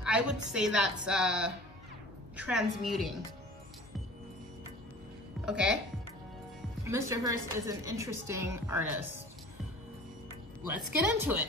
I would say that's transmuting. Okay, Mr. Hearst is an interesting artist. Let's get into it.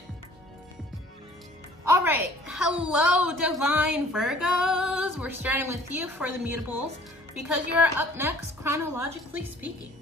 All right, hello Divine Virgos. We're starting with you for the mutables because you are up next chronologically speaking,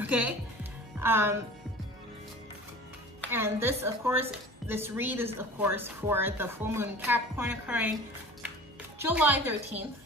okay? And this, of course, this read is of course for the full moon Capricorn occurring July 13th.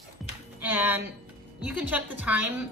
And you can check the time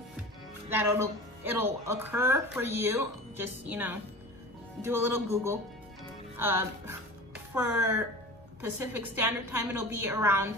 that it'll occur for you. Just, you know, do a little Google. For Pacific Standard Time, it'll be around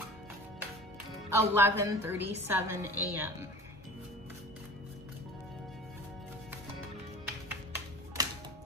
11:37 a.m.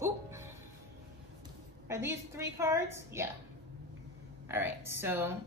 Ooh. Are these 3 cards? Yeah. All right, so,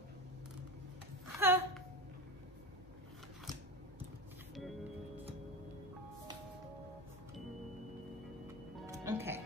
okay.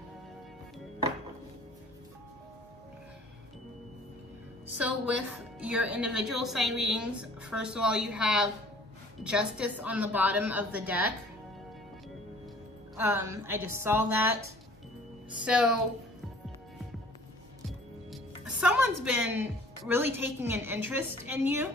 So with your individual sign readings, first of all, you have Justice on the bottom of the deck. I just saw that. So someone's been really taking an interest in you.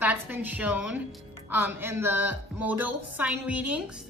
That's been shown in the modal sign readings.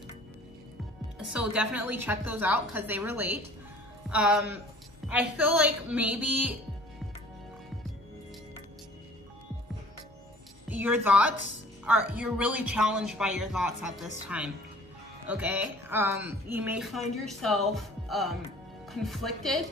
So definitely check those out because they relate. I feel like maybe your thoughts you're really challenged by your thoughts at this time, okay? You may find yourself conflicted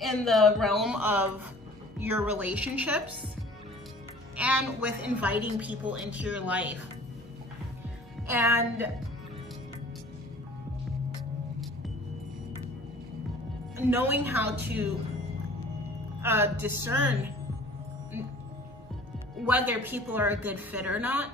in the realm of your relationships and with inviting people into your life. And knowing how to discern whether people are a good fit or not,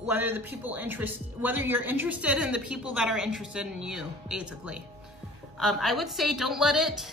whether you're interested in the people that are interested in you, basically. I would say don't let it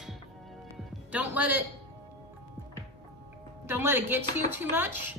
get to you too much.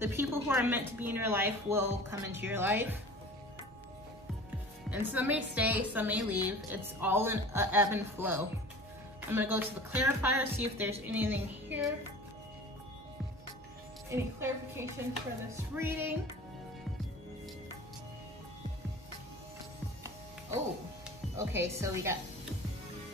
The people who are meant to be in your life will come into your life. And some may stay, some may leave. It's all in an ebb and flow. I'm gonna go to the clarifier, see if there's anything here. Any clarification for this reading? Oh, okay, so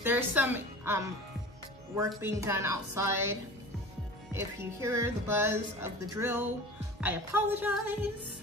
there's some work being done outside If you hear the buzz of the drill, I apologize.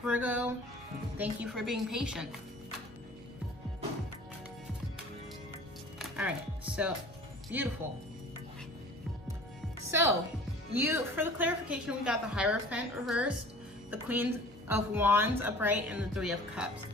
Virgo, thank you for being patient. All right, so beautiful. So for the clarification, we got the Hierophant reversed, the Queen of Wands upright, and the Three of Cups.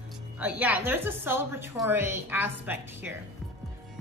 Yeah, there's a celebratory aspect here.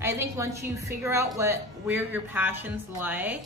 I think once you figure out where your passions lie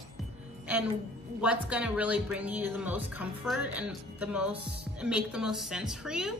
and what's gonna really bring you the most comfort and make the most sense for you,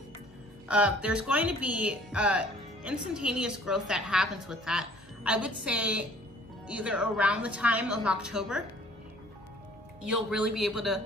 there's going to be instantaneous growth that happens with that. I would say either around the time of October, you'll really be able to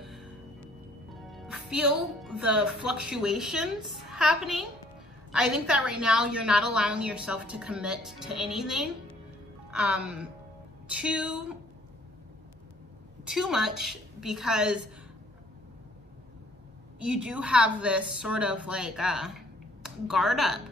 feel the fluctuations happening. I think that right now you're not allowing yourself to commit to anything too much, because you do have this sort of like guard up,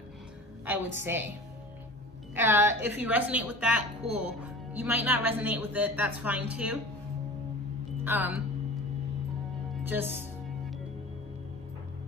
I would say. If you resonate with that, cool. You might not resonate with it, that's fine too. Just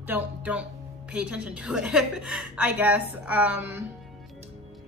don't pay attention to it, I guess.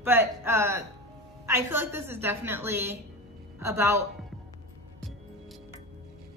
But I feel like this is definitely about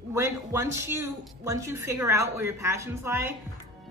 once you figure out where your passions lie,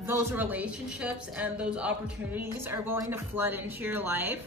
those relationships and those opportunities are going to flood into your life,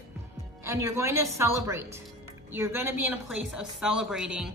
and you're going to celebrate. You're going to be in a place of celebrating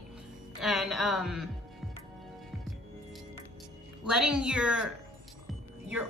and letting your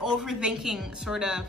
overthinking sort of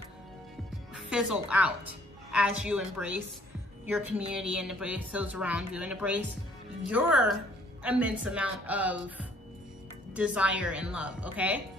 fizzle out as you embrace your community and embrace those around you and embrace your immense amount of desire and love, okay?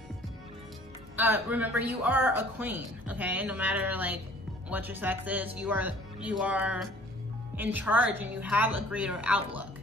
Remember, you are a queen, okay? No matter like what your sex is, you are in charge and you have a greater outlook.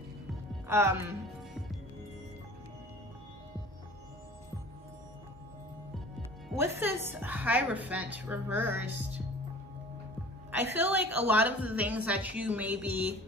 With this Hierophant reversed, I feel like a lot of the things that you may be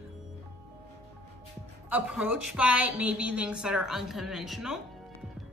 approached by may be things that are unconventional,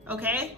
okay?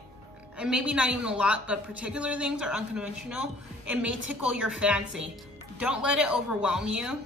And maybe not even a lot, but particular things are unconventional. It may tickle your fancy. Don't let it overwhelm you.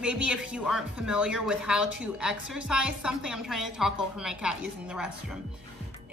Maybe if you aren't familiar with how to exercise something, I'm trying to talk over my cat using the restroom.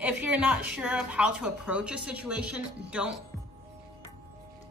If you're not sure of how to approach a situation, don't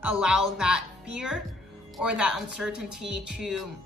allow that fear or that uncertainty to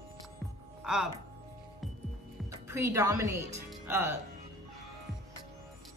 predominate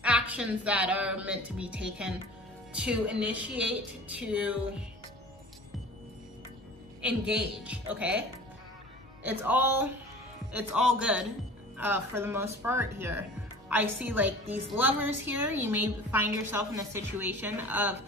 actions that are meant to be taken to initiate, to engage, okay? It's all good for the most part here. I see like these lovers here. You may find yourself in a situation of,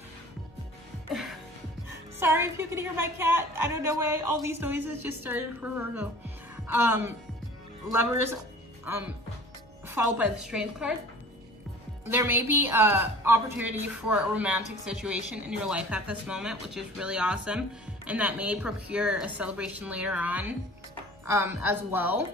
sorry if you can hear my cat. I don't know why all these noises just started for Virgo. Lovers, followed by the Strength card. There may be an opportunity for a romantic situation in your life at this moment, which is really awesome. And that may procure a celebration later on as well.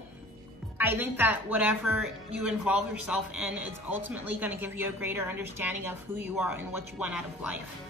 I think that whatever you involve yourself in is ultimately going to give you a greater understanding of who you are and what you want out of life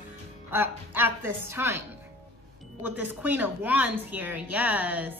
at this time. With this Queen of Wands here, yes.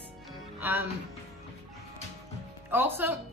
Also,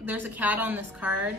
there's a cat on this card.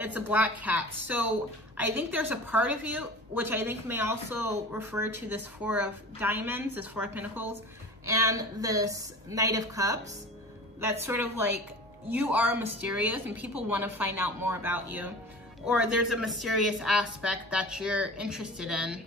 It's a black cat. So I think there's a part of you, which I think may also refer to this Four of Diamonds, this Four of Pentacles, and this Knight of Cups, that's sort of like you are mysterious and people want to find out more about you, or there's a mysterious aspect that you're interested in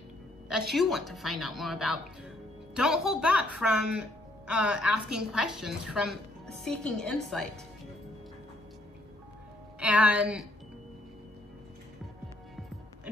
that you want to find out more about. Don't hold back from asking questions, from seeking insight, and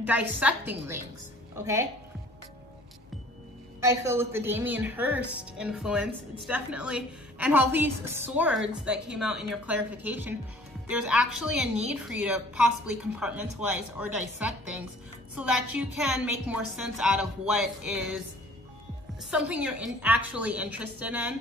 dissecting things, okay? I feel with the Damien Hirst influence, it's definitely, and all these swords that came out in your clarification, there's actually a need for you to possibly compartmentalize or dissect things so that you can make more sense out of what is something you're actually interested in,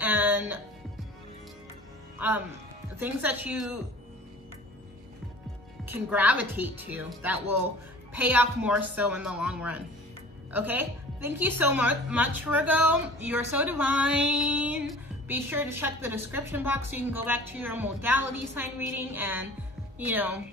and things that you can gravitate to that will pay off more so in the long run. Okay? Thank you so much, Virgo. You're so divine. Be sure to check the description box so you can go back to your modality sign reading and, you know,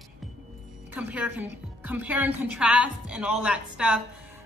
compare and contrast and all that stuff,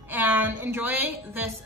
and enjoy this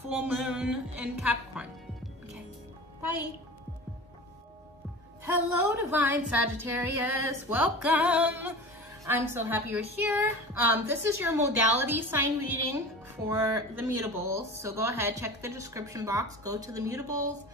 full moon in Capricorn. Okay, bye. Hello, divine Sagittarius. Welcome. I'm so happy you're here. This is your modality sign reading for the mutables. So go ahead, check the description box, go to the mutables,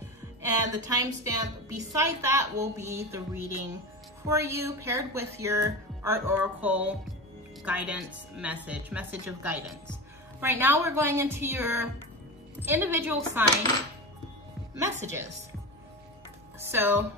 and the timestamp beside that will be the reading for you, paired with your Art Oracle guidance message of guidance. Right now we're going into your individual sign messages. So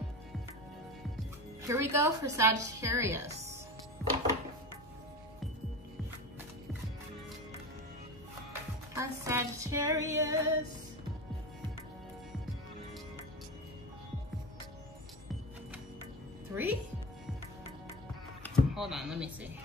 here we go for Sagittarius. Sagittarius. Three? Hold on, let me see.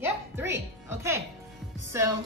Yep, 3. Okay, so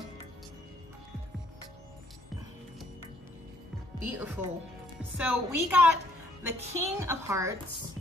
beautiful. So we got the King of Hearts,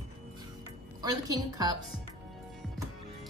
or the King of Cups,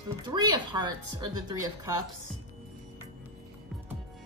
the 3 of Hearts, or the 3 of Cups,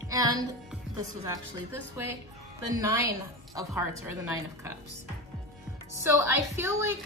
and this was actually this way, the 9 of Hearts, or the 9 of Cups. So I feel like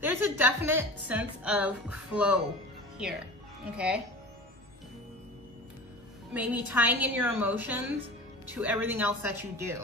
there's a definite sense of flow here, okay? Maybe tying in your emotions to everything else that you do,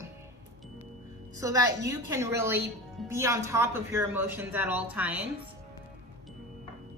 so that you can really be on top of your emotions at all times.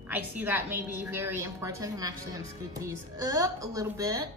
I see that may be very important. I'm actually gonna scoot these up a little bit.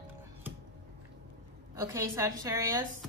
Okay, Sagittarius,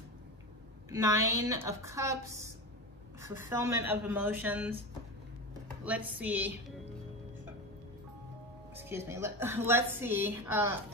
9 of Cups, fulfillment of emotions. Let's see, excuse me, let's see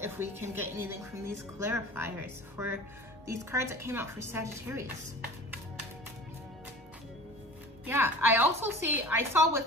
if we can get anything from these clarifiers for these cards that came out for Sagittarius. Yeah, I also see, I saw with,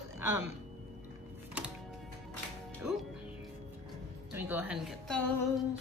ooh, let me go ahead and get those.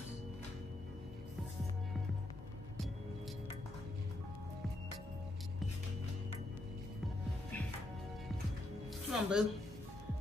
Come on, boo.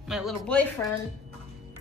My little boyfriend,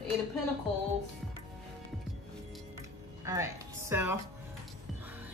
the 8 of Pentacles. All right, so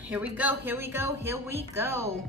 here we go, here we go, here we go.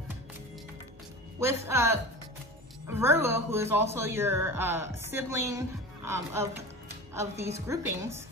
With Virgo, who is also your sibling of these groupings.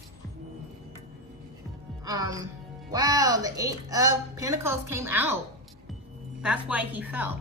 Wow, the 8 of Pentacles came out. That's why he fell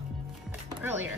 earlier.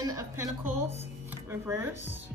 10 of Pentacles reversed,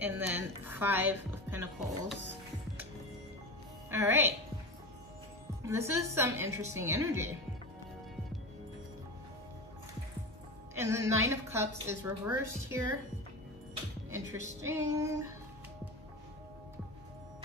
and then 5 of Pentacles. All right, this is some interesting energy. And the 9 of Cups is reversed here. Interesting.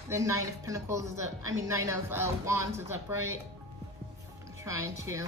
The 9 of Pentacles is up, 9 of Wands is upright. I'm trying to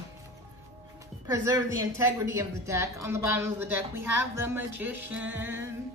preserve the integrity of the deck. On the bottom of the deck, we have the Magician.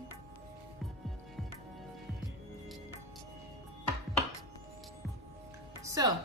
So,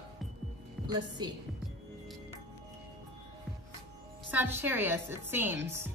let's see. Sagittarius, it seems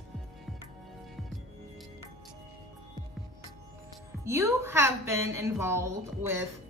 you have been involved with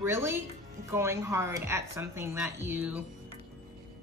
really going hard at something that you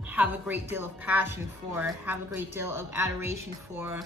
have a great deal of passion for, have a great deal of adoration for,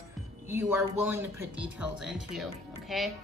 you are willing to put details into, okay?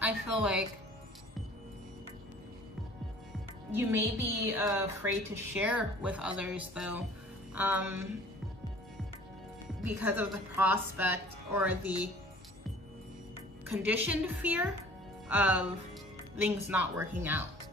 I feel like you may be afraid to share with others though, because of the prospect or the conditioned fear of things not working out.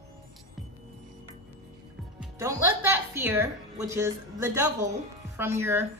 Don't let that fear, which is the devil from your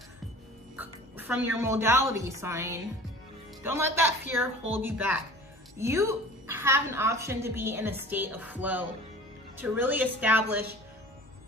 modality sign, Don't let that fear hold you back. You have an option to be in a state of flow, to really establish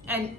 and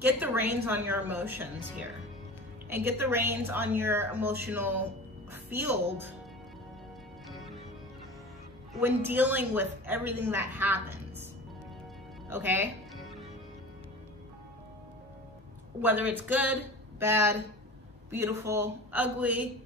get the reins on your emotions here, and get the reins on your emotional field when dealing with everything that happens, okay? Whether it's good, bad, beautiful, ugly,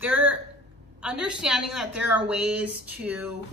they're understanding that there are ways to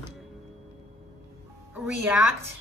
react,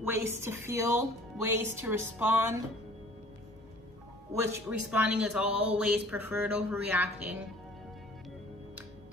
ways to feel, ways to respond, which responding is always preferred over reacting,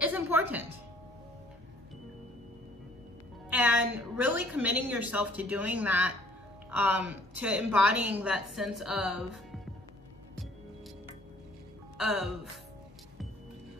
is important. And really committing yourself to doing that, to embodying that sense of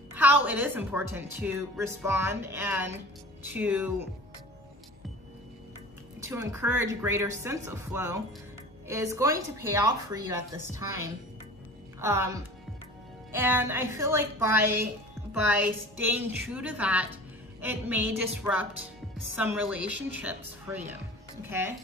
how it is important to respond and to encourage a greater sense of flow is going to pay off for you at this time. And I feel like by staying true to that, it may disrupt some relationships for you, okay?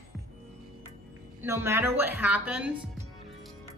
No matter what happens,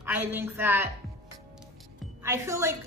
I feel like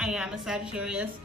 I am a Sagittarius,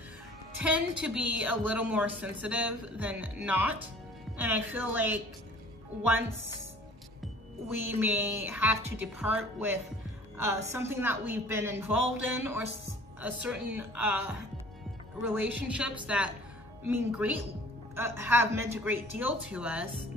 tend to be a little more sensitive than not. And I feel like once we may have to depart with something that we've been involved in, or a certain relationships that have meant a great deal to us,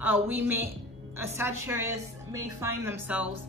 a Sagittarius may find themselves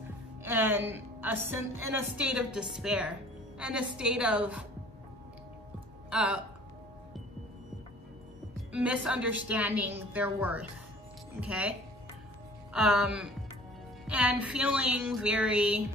in a state of despair, and a state of misunderstanding their worth, okay? And feeling very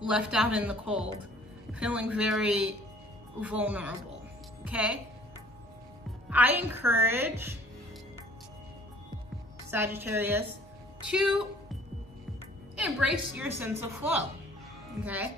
left out in the cold, feeling very vulnerable, okay? I encourage Sagittarius to embrace your sense of flow, okay?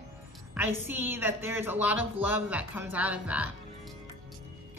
I see that there's a lot of love that comes out of that,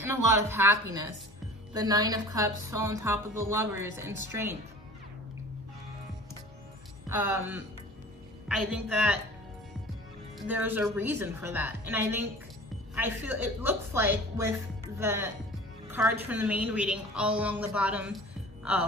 and a lot of happiness. The Nine of Cups fell on top of the Lovers in strength. I think that there's a reason for that, and I feel it looks like with the cards from the main reading all along the bottom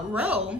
row,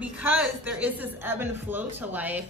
because there is this ebb and flow to life,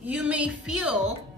you may feel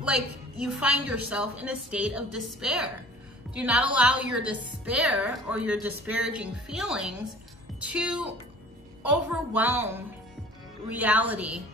like you find yourself in a state of despair. Do not allow your despair or your disparaging feelings to overwhelm reality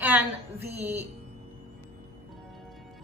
and the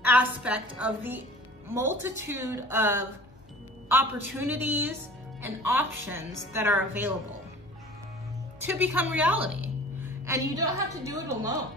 aspect of the multitude of opportunities and options that are available to become reality. And you don't have to do it alone,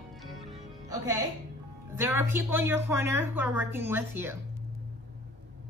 okay? There are people in your corner who are working with you.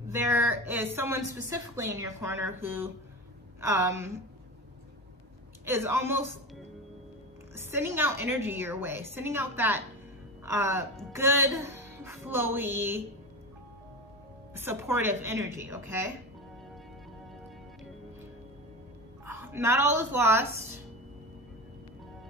There is someone specifically in your corner who is almost sending out energy your way, sending out that good, flowy, supportive energy, okay? Not all is lost.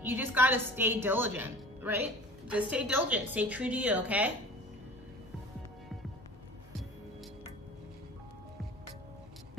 You just gotta stay diligent, right? Just stay diligent, stay true to you, okay?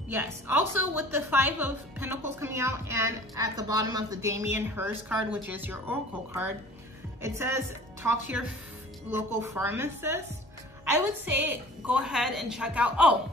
Yes, also with the Five of Pentacles coming out, and at the bottom of the Damien Hirst card, which is your Oracle card, it says talk to your local pharmacist. I would say go ahead and check out, oh,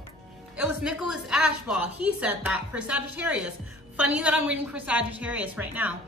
it was Nicholas Ashbaugh. He said that for Sagittarius. Funny that I'm reading for Sagittarius right now.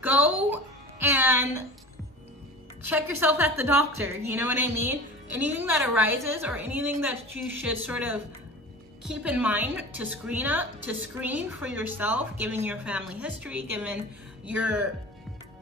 Go and check yourself at the doctor, you know what I mean? Anything that arises or anything that you should sort of keep in mind to screen for yourself, given your family history, given your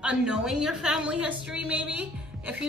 unknowing your family history maybe. If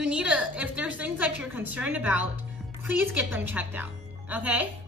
there's things that you're concerned about, please get them checked out, okay?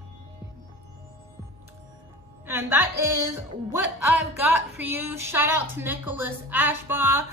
And that is what I've got for you. Shout out to Nicholas Ashbaugh.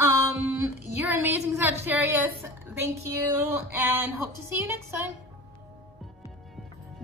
You're amazing, Sagittarius. Thank you, and hope to see you next time.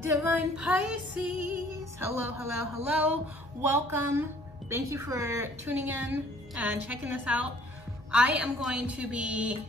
Divine Pisces, hello, hello, hello. Welcome. Thank you for tuning in and checking this out. I am going to be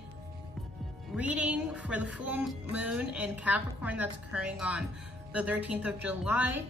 reading for the full moon in Capricorn that's occurring on the 13th of July.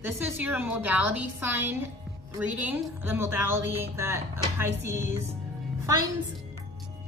This is your modality sign reading, the modality that a Pisces finds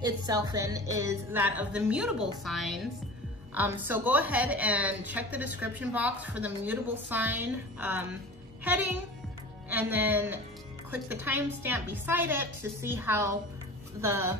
itself in is that of the mutable signs. So go ahead and check the description box for the mutable sign heading, and then click the timestamp beside it to see how the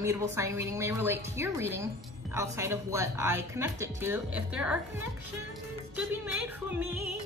mutable sign reading may relate to your reading outside of what I connect it to, if there are connections to be made for me.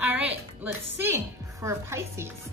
All right, let's see for Pisces.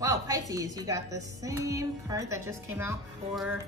Wow, Pisces, you got the same card that just came out for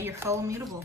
your fellow mutable.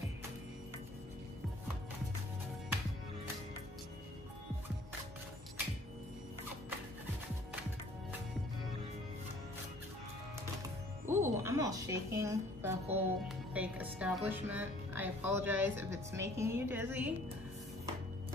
Ooh, I'm all shaking the whole fake establishment. I apologize if it's making you dizzy.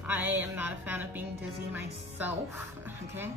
I am not a fan of being dizzy myself, okay?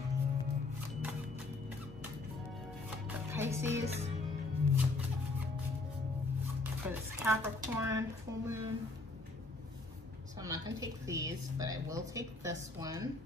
Pisces for this Capricorn full moon. So I'm not going to take these, but I will take this one.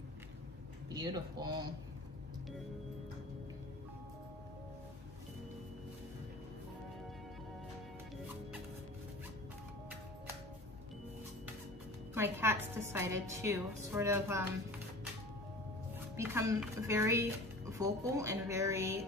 Beautiful. My cat's decided to sort of become very vocal and very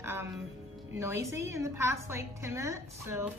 noisy in the past like 10 minutes, so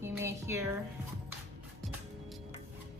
you may hear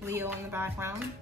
Leo in the background.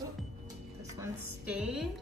Oh, this one stayed.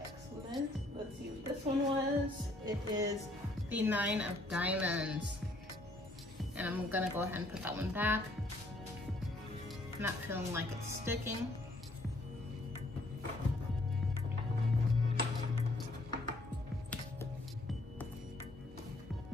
Excellent. Let's see what this one was. It is the 9 of Diamonds. And I'm gonna go ahead and put that one back. Not feeling like it's sticking.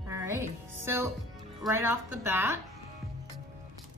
All right, so right off the bat,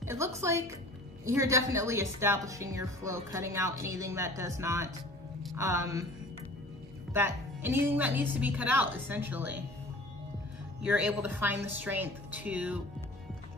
it looks like you're definitely establishing your flow, cutting out anything that does not, anything that needs to be cut out, essentially. You're able to find the strength to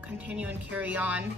continue and carry on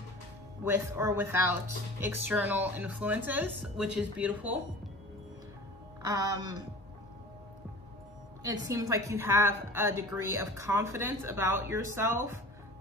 with or without external influences, which is beautiful. It seems like you have a degree of confidence about yourself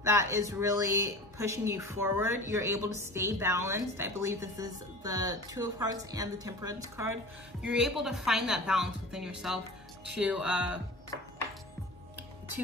that is really pushing you forward. You're able to stay balanced. I believe this is the 2 of Hearts and the Temperance card. You're able to find that balance within yourself to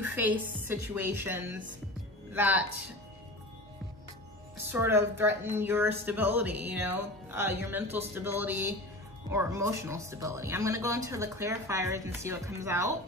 face situations that sort of threaten your stability, you know, your mental stability or emotional stability. I'm gonna go into the clarifiers and see what comes out.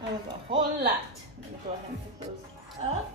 That was a whole lot. Let me go ahead and put those up.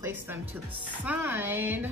Place them to the side.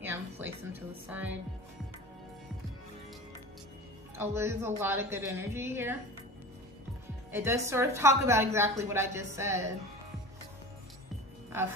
Yeah, I'm gonna place them to the side. Oh, there's a lot of good energy here. It does sort of talk about exactly what I just said.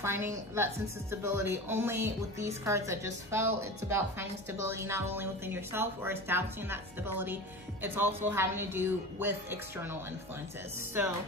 Finding that sense of stability. Only with these cards that just fell, it's about finding stability not only within yourself or establishing that stability, it's also having to do with external influences. So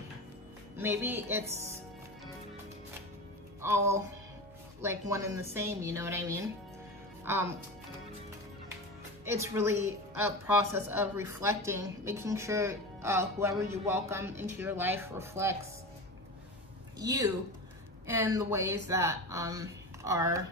maybe it's all like one and the same, you know what I mean? It's really a process of reflecting, making sure whoever you welcome into your life reflects you in the ways that are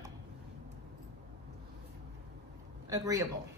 agreeable,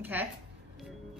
okay?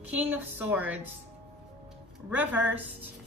King of Swords. reversed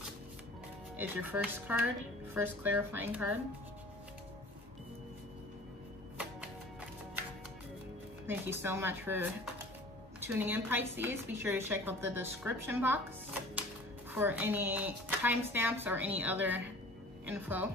is your first card, first clarifying card. Thank you so much for tuning in, Pisces. Be sure to check out the description box for any timestamps or any other info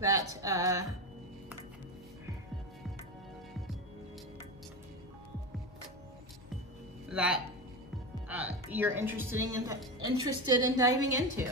that you're interested in diving into.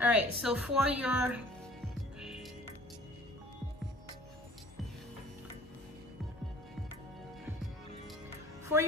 All right, so for your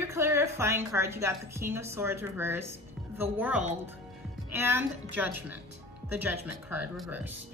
clarifying cards, you got the King of Swords reversed, the World, and Judgment, the Judgment card reversed.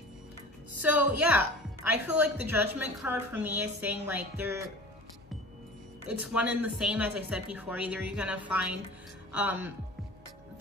So yeah, I feel like the Judgment card for me is saying like it's one and the same, as I said before. Either you're gonna find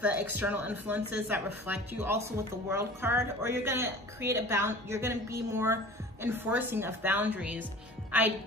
the external influences that reflect you, also with the World card, or you're gonna create you're gonna be more enforcing of boundaries. I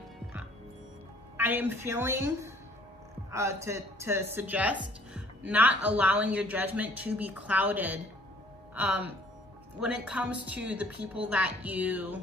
am feeling to suggest not allowing your judgment to be clouded when it comes to the people that you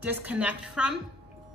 disconnect from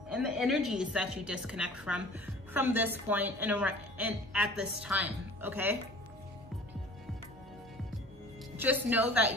and the energies that you disconnect from this point and at this time, okay? Just know that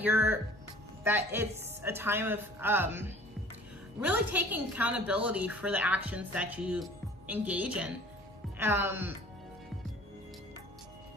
it's a time of really taking accountability for the actions that you engage in.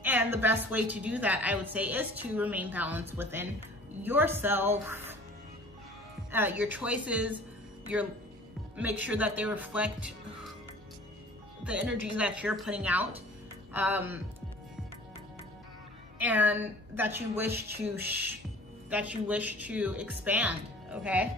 And the best way to do that, I would say, is to remain balanced within yourself, your choices, make sure that they reflect the energy that you're putting out, and that you wish to expand, okay?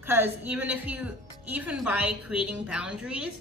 Because even by creating boundaries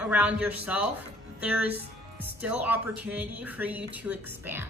around yourself, there's still opportunity for you to expand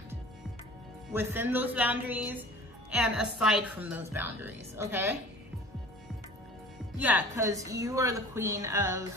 within those boundaries and aside from those boundaries, okay? Yeah, because you are the Queen of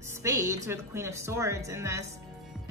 Spades or the Queen of Swords in this,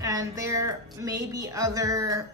and there may be other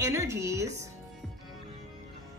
energies,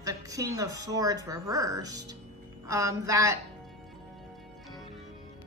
the King of Swords reversed, that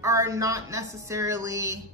are not necessarily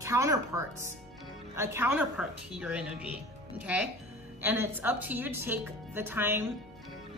a counterpart to your energy, okay? And it's up to you to take the time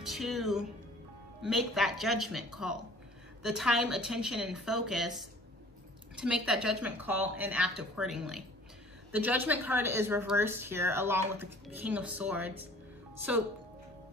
to make that judgment call, the time, attention, and focus to make that judgment call and act accordingly. The Judgment card is reversed here along with the King of Swords. So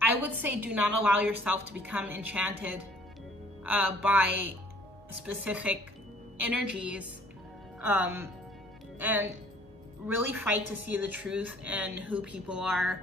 I would say do not allow yourself to become enchanted by specific energies, and really fight to see the truth in who people are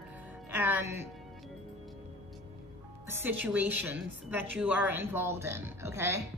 and situations that you are involved in, okay?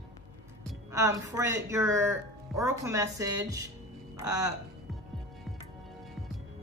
For your oracle message,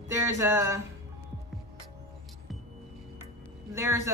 there's a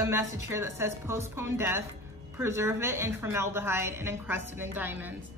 message here that says postpone death, preserve it in formaldehyde and encrusted in diamonds.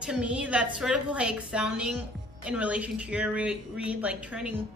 To me, that's sort of like sounding in relation to your read like turning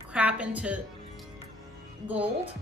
crap into gold.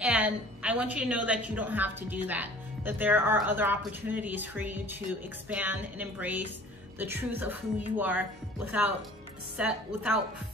And I want you to know that you don't have to do that, that there are other opportunities for you to expand and embrace the truth of who you are without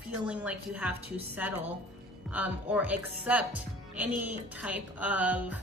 feeling like you have to settle or accept any type of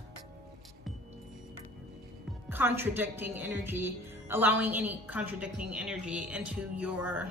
contradicting energy, allowing any contradicting energy into your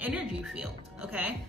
energy field, okay?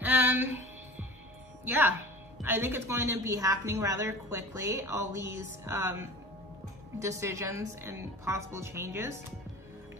And yeah, I think it's going to be happening rather quickly, all these decisions and possible changes.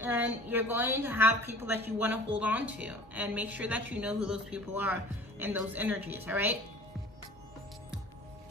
And you're going to have people that you want to hold on to, and make sure that you know who those people are and those energies, all right?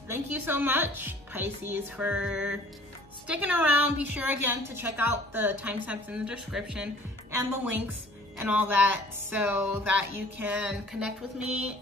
Thank you so much, Pisces, for sticking around. Be sure again to check out the timestamps in the description and the links and all that so that you can connect with me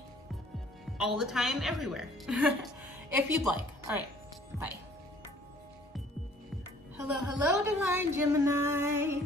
all the time, everywhere, if you'd like. All right, bye. Hello, hello, Divine Gemini.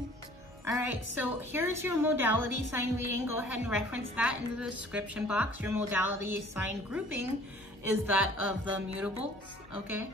All right, so here's your modality sign reading. Go ahead and reference that in the description box. Your modality sign grouping is that of the mutables, okay?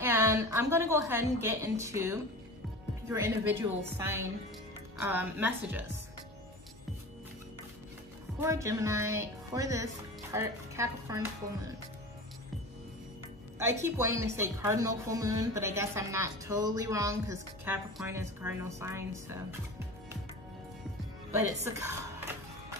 And I'm gonna go ahead and get into your individual sign messages. For Gemini, for this Capricorn full moon. I keep wanting to say cardinal full moon, but I guess I'm not totally wrong because Capricorn is a cardinal sign, so. But it's a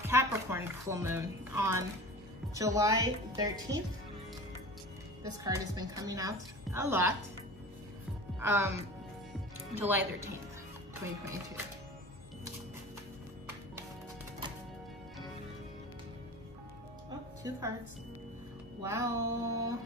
Capricorn full moon on July 13th. This card has been coming out a lot. July 13th, 2022. Oh, 2 cards. Wow.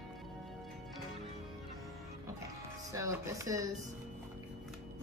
Okay, so this is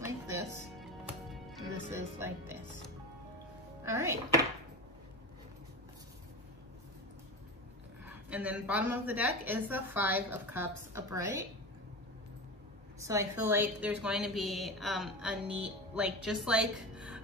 like this, and this is like this. All right. And then bottom of the deck is the 5 of Cups upright. So I feel like there's going to be a neat, like just like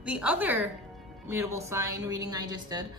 the other mutable sign reading I just did,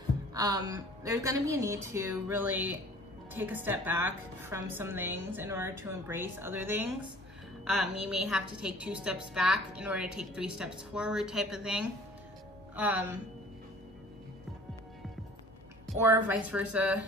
there's going to be a need to really take a step back from some things in order to embrace other things. You may have to take 2 steps back in order to take 3 steps forward type of thing. Or vice versa,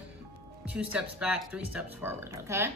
2 steps back, 3 steps forward, okay?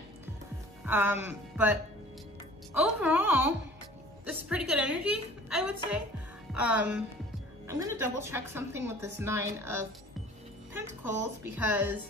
But overall, this is pretty good energy, I would say. I'm gonna double check something with this 9 of Pentacles because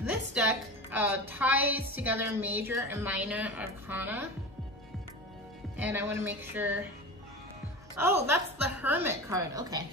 this deck ties together major and minor arcana. And I wanna make sure, oh, that's the Hermit card, okay.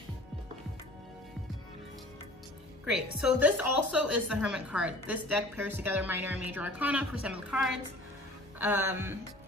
Great, so this also is the Hermit card. This deck pairs together minor and major arcana for some of the cards.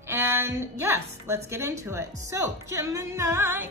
And yes, let's get into it. So, Gemini.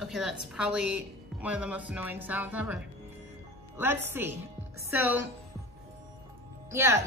Okay, that's probably one of the most annoying sounds ever. Let's see. So, yeah,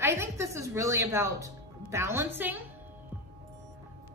I think this is really about balancing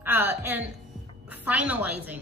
and finalizing.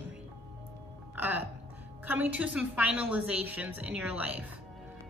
Coming to some finalizations in your life.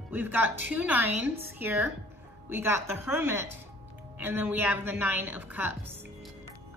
We've got 2 9s here. We got the Hermit, and then we have the 9 of Cups.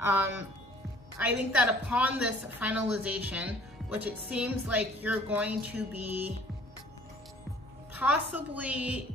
I think that upon this finalization, which it seems like you're going to be possibly,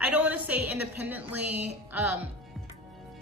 I don't want to say independently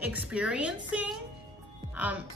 experiencing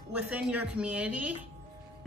within your community,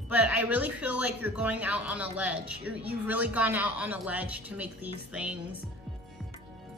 but I really feel like you're going out on a ledge. You've really gone out on a ledge to make these things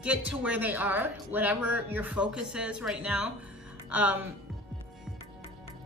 get to where they are, whatever your focus is right now.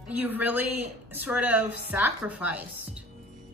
You've really sort of sacrificed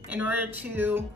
in order to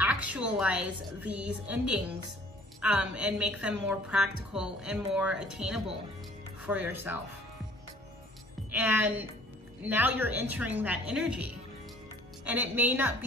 actualize these endings and make them more practical and more attainable for yourself. And now you're entering that energy. And it may not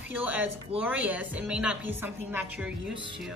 feel as glorious. It may not be something that you're used to.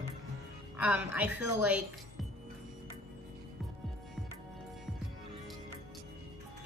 I feel like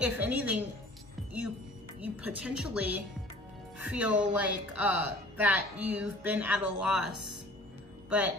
if anything, you potentially feel like that you've been at a loss. But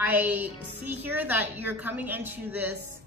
I see here that you're coming into this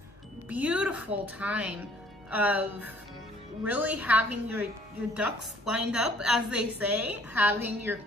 beautiful time of really having your ducks lined up, as they say, having your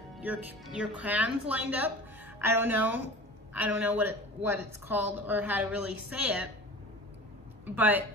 clans lined up. I don't know what it's called or how to really say it, but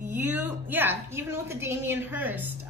even with the Damien Hirst,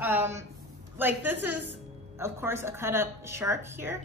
like this is of course a cut up shark here,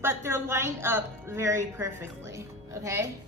but they're lined up very perfectly, okay,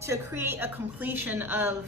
to create a completion of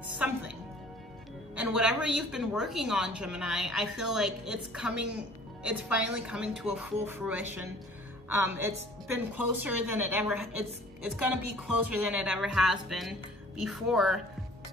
something. And whatever you've been working on, Gemini, I feel like it's finally coming to a full fruition. It's been closer than it's gonna be closer than it ever has been before,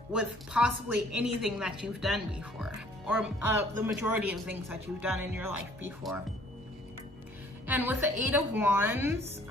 with possibly anything that you've done before, or the majority of things that you've done in your life before. And with the 8 of Wands,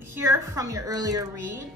here from your earlier read,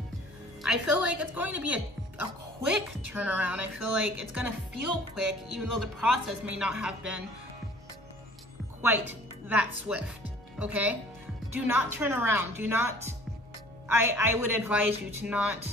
I feel like it's going to be a quick turnaround. I feel like it's gonna feel quick, even though the process may not have been quite that swift, okay? Do not turn around. Do not, I would advise you to not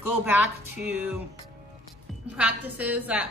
go back to practices that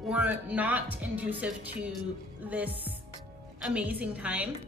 were not conducive to this amazing time,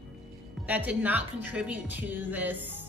that did not contribute to this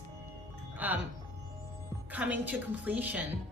coming to completion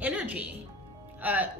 energy,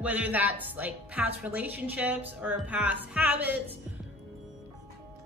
whether that's like past relationships or past habits.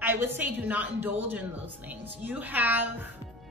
I would say do not indulge in those things. You have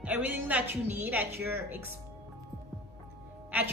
everything that you need at your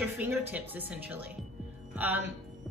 fingertips, essentially.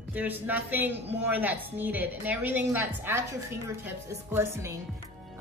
There's nothing more that's needed, and everything that's at your fingertips is glistening,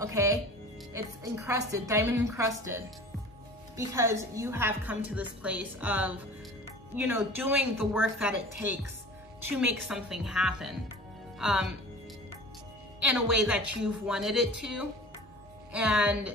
okay? It's encrusted, diamond encrusted, because you have come to this place of, you know, doing the work that it takes to make something happen in a way that you've wanted it to, and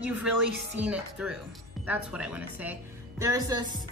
you've really seen it through. That's what I want to say. There's this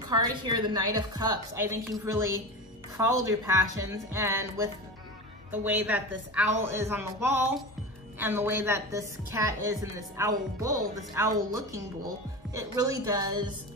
card here, the Knight of Cups. I think you've really followed your passions, and with the way that this owl is on the wall and the way that this cat is in this owl bull, this owl looking bull, it really does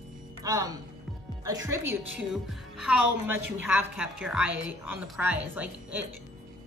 attribute to how much you have kept your eye on the prize. Like,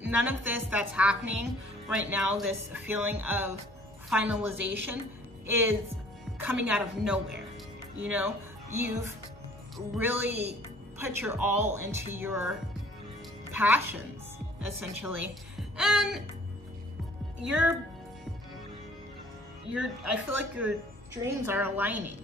none of this that's happening right now, this feeling of finalization, is coming out of nowhere. You know, you've really put your all into your passions, essentially, and I feel like your dreams are aligning,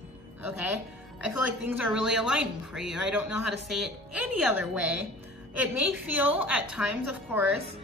okay? I feel like things are really aligning for you. I don't know how to say it any other way. It may feel at times, of course,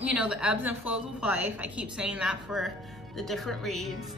you know, the ebbs and flows of life. I keep saying that for the different reads.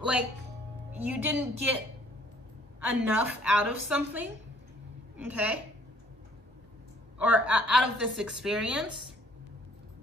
Like, you didn't get enough out of something, okay? Or out of this experience.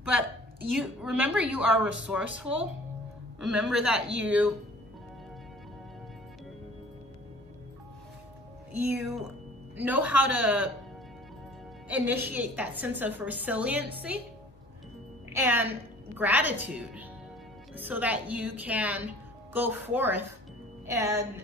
But you remember, you are resourceful. Remember that you know how to initiate that sense of resiliency and gratitude so that you can go forth and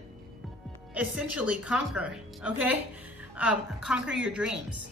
essentially conquer, okay? Conquer your dreams.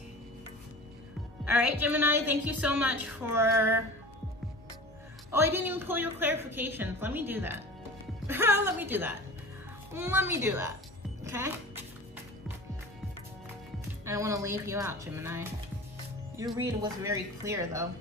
All right, Gemini, thank you so much for, oh, I didn't even pull your clarifications. Let me do that. Let me do that, okay? I don't want to leave you out, Gemini. Your read was very clear, though.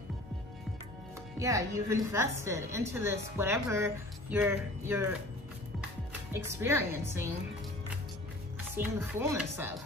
Yeah, you've invested into this, whatever you're experiencing, seeing the fullness of.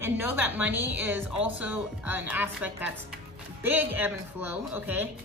And know that money is also an aspect that's big ebb and flow, okay?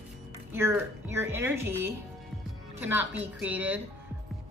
Your energy cannot be created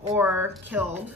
or killed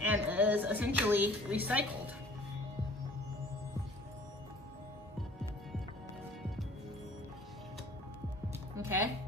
and is essentially recycled. Okay?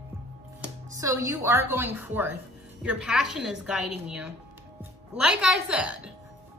So you are going forth. Your passion is guiding you, like I said,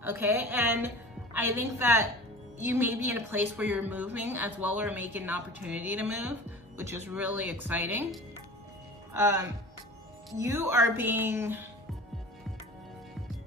okay? And I think that you may be in a place where you're moving as well, or making an opportunity to move, which is really exciting. You are being,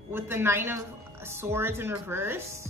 with the Nine of Swords in reverse,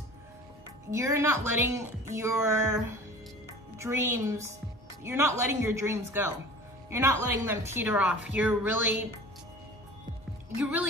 you're not letting your dreams go. You're not letting them teeter off. You really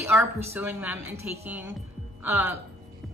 are pursuing them and taking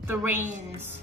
the reins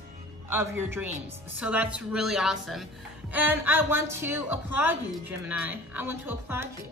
of your dreams. So that's really awesome. And I want to applaud you, Gemini. I want to applaud you.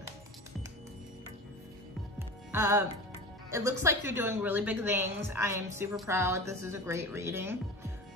It looks like you're doing really big things. I am super proud. This is a great reading.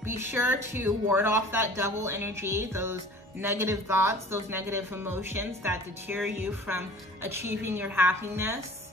Be sure to ward off that double energy, those negative thoughts, those negative emotions that deter you from achieving your happiness.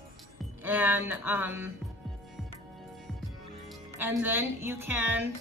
And then you can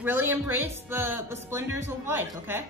really embrace the splendors of life, okay?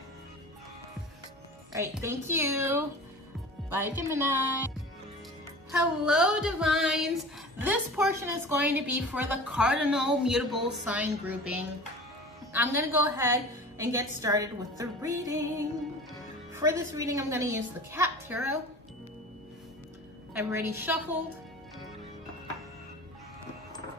All right, thank you. Bye, Gemini. Hello, Divines. This portion is going to be for the cardinal mutable sign grouping. I'm going to go ahead and get started with the reading. For this reading, I'm going to use the Cat Tarot. I've already shuffled.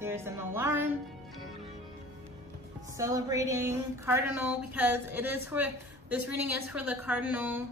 There's an alarm. Celebrating cardinal because it is for, this reading is for the cardinal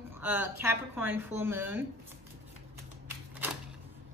Capricorn full moon.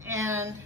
And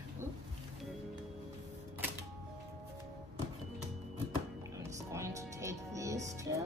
I'm just going to take these two.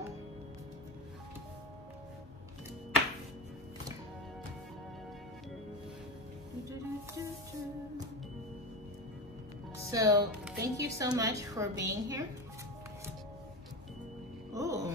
So thank you so much for being here. Ooh,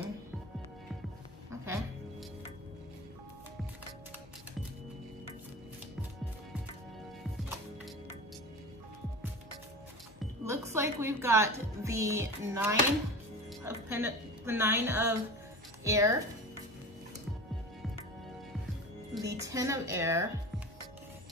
okay. Looks like we've got the Nine of Air, the Ten of Air,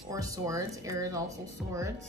or Swords. Air is also Swords.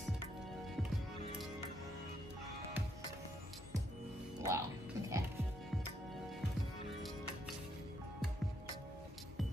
Wow, okay.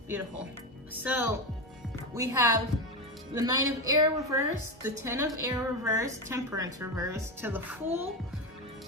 Beautiful. So we have the Nine of Air reversed, the Ten of Air reversed, Temperance reversed, to the Fool,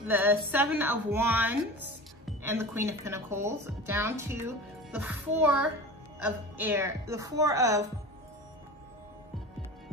the Seven of Wands, and the Queen of Pentacles, down to the Four of Air, the Four of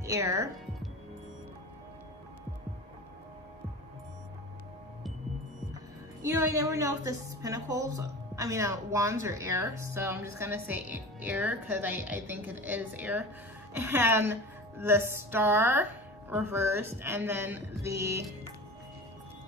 Air, you know, I never know if this is Pentacles, Wands or Air, so I'm just gonna say Air because I think it is Air. And the Star reversed, and then the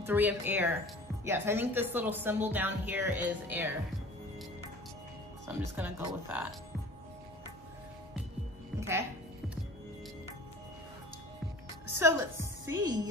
Three of Air. Yes, I think this little symbol down here is Air. So I'm just gonna go with that. Okay. So let's see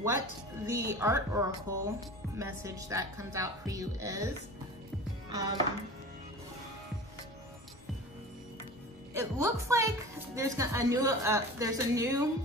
what the Art Oracle message that comes out for you is. It looks like there's a new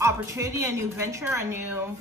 opportunity, a new venture, a new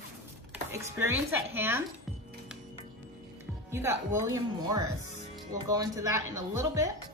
experience at hand. You got William Morris. We'll go into that in a little bit.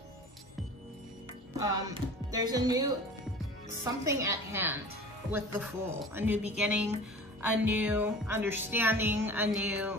There's a new something at hand with the Fool, a new beginning, a new understanding, a new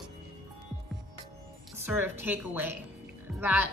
sort of takeaway that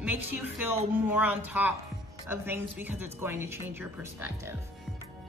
makes you feel more on top of things because it's going to change your perspective.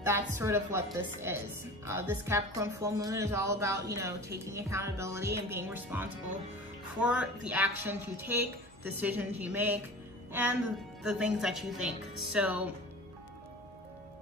That's sort of what this is. This Capricorn full moon is all about, you know, taking accountability and being responsible for the actions you take, decisions you make, and the things that you think. So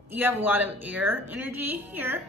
you have a lot of air energy here.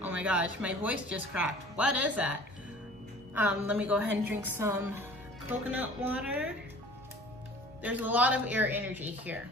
Oh my gosh, my voice just cracked. What is that? Let me go ahead and drink some coconut water. There's a lot of air energy here.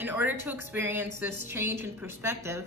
In order to experience this change in perspective,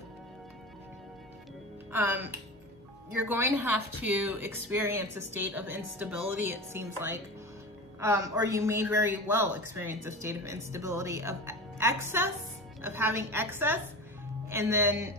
you're going to have to experience a state of instability, it seems like. Or you may very well experience a state of instability, of excess, of having excess, and then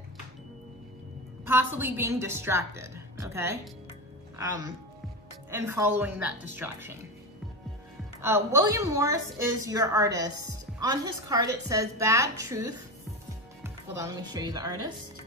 possibly being distracted, okay? And following that distraction. William Morris is your artist. On his card it says Bad Truth. Hold on, let me show you the artist.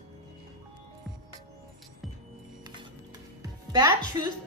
Bad Truth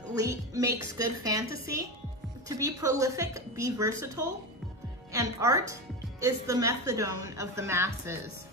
makes good fantasy. To be prolific, be versatile. And art is the methadone of the masses.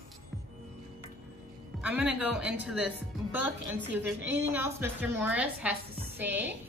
I'm gonna go into this book and see if there's anything else Mr. Morris has to say.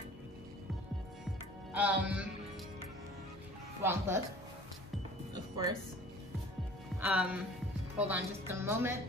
Wrong book, of course. Hold on just a moment.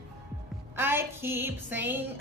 I keep saying,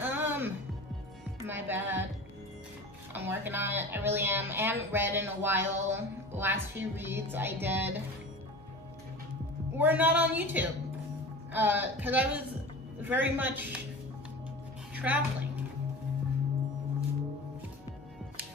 my bad. I'm working on it, I really am. I haven't read in a while. The last few reads I did were not on YouTube. Cause I was very much traveling.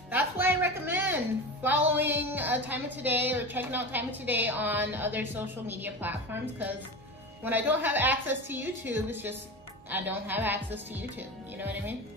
That's why I recommend following Time of Today or checking out Time of Today on other social media platforms, because when I don't have access to YouTube, it's just, I don't have access to YouTube. You know what I mean?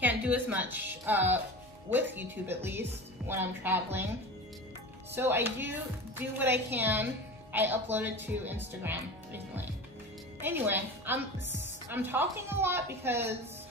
Can't do as much with YouTube, at least, when I'm traveling. So I do what I can. I uploaded to Instagram recently. Anyway, I'm talking a lot because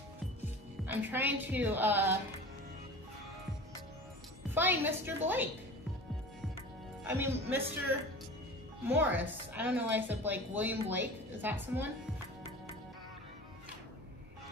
I'm trying to find Mr. Blake. I mean, Mr. Morris. I don't know why I said Blake. William Blake? Is that someone?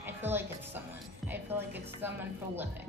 I feel like it's someone. I feel like it's someone prolific.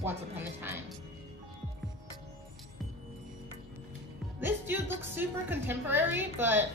Once upon a time. This dude looks super contemporary, but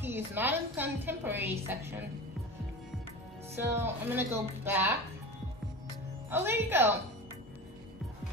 he's not in the contemporary section. So I'm gonna go back. Oh, there you go.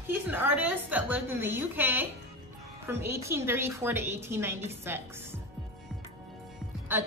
He's an artist that lived in the UK from 1834 to 1896. A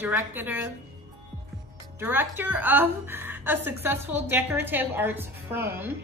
director of a successful decorative arts firm.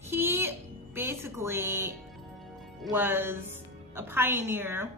He basically was a pioneer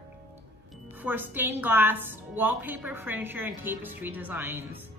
for stained glass wallpaper, furniture, and tapestry designs.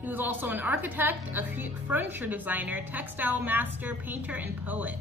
He was also an architect, a furniture designer, textile master, painter, and poet.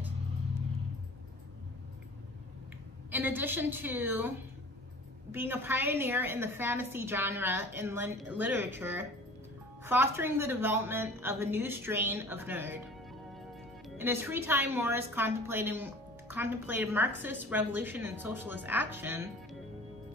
In addition to being a pioneer in the fantasy genre in literature, fostering the development of a new strain of nerd. In his free time, Morris contemplated Marxist revolution and socialist action.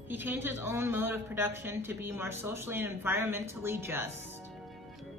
He changed his own mode of production to be more socially and environmentally just.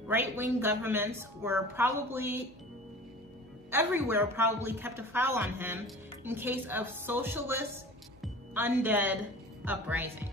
Right-wing governments were everywhere kept a file on him in case of socialist undead uprising.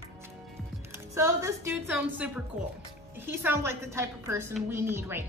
So this dude sounds super cool. He sounds like the type of person we need right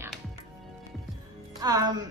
now.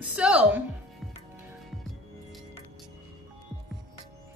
So,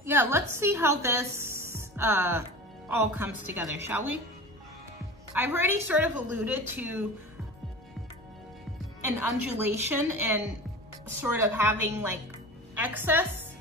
yeah, let's see how this all comes together, shall we? I've already sort of alluded to an undulation and sort of having like excess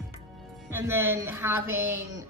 and then having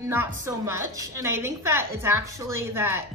not so much. And I think that it's actually that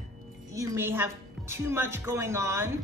you may have too much going on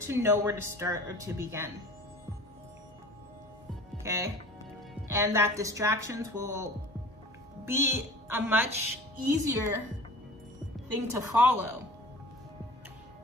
to know where to start or to begin. Okay? And that distractions will be a much easier thing to follow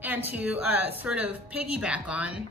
and to sort of piggyback on.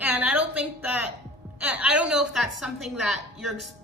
And I don't think that, I don't know if that's something that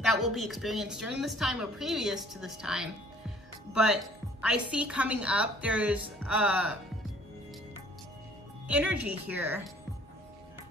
that will be experienced during this time or previous to this time, but I see coming up, there's energy here,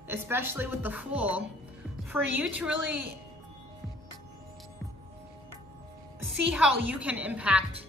especially with the Fool, for you to really see how you can impact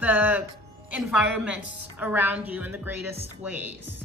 the environments around you in the greatest ways.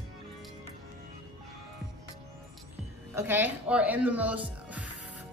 Okay? Or in the most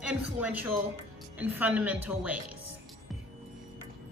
influential and fundamental ways.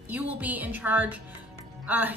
You will be in charge.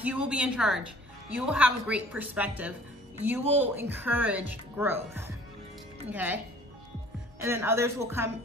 You will be in charge. You will have a great perspective. You will encourage growth. Okay? And then others will come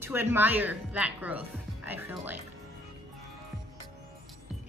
to admire that growth, I feel like.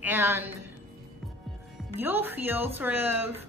And you'll feel sort of,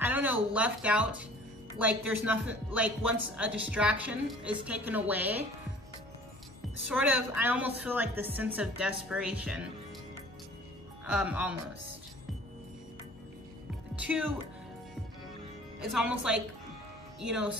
I don't know, left out, like there's nothing, like once a distraction is taken away, sort of, I almost feel like this sense of desperation, almost. It's almost like, you know,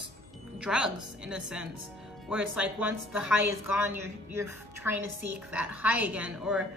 drugs in a sense, where it's like once the high is gone, you're trying to seek that high again. Or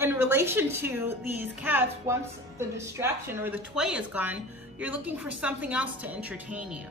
in relation to these cats, once the distraction or the toy is gone, you're looking for something else to entertain you.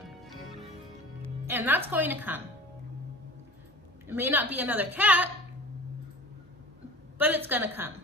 And that's going to come. It may not be another cat, but it's gonna come.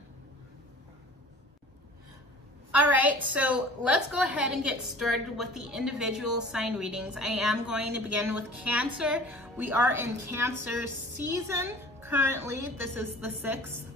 All right, so let's go ahead and get started with the individual sign readings. I am going to begin with Cancer. We are in Cancer season currently. This is the 6th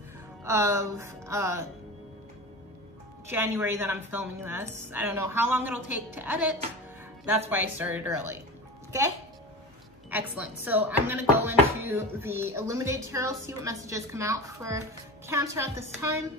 of January that I'm filming this. I don't know how long it'll take to edit. That's why I started early, okay? Excellent, so I'm gonna go into the Illuminated Tarot, see what messages come out for Cancer at this time.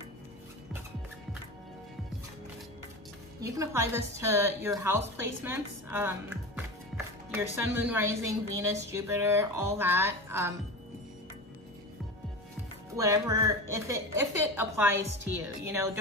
You can apply this to your house placements, your sun, moon, rising, Venus, Jupiter, all that. Whatever, if it applies to you, you know,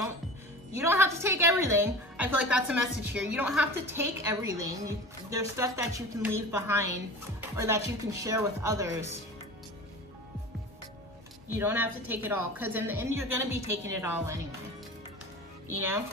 you don't have to take everything. I feel like that's a message here. You don't have to take everything. There's stuff that you can leave behind or that you can share with others. You don't have to take it all, because in the end, you're gonna be taking it all anyway, you know?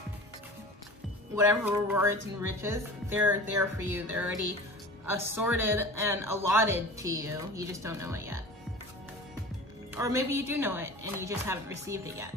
Whatever rewards and riches, they're there for you. They're already assorted and allotted to you. You just don't know it yet. Or maybe you do know it and you just haven't received it yet.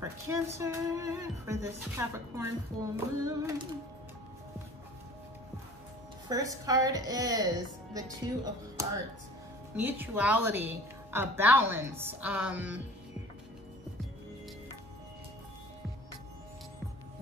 For Cancer, for this Capricorn full moon. First card is the 2 of Hearts. Mutuality, a balance.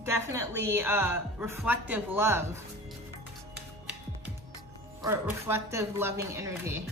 Definitely reflective love. Or reflective loving energy.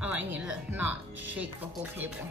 Oh, I need to not shake the whole table.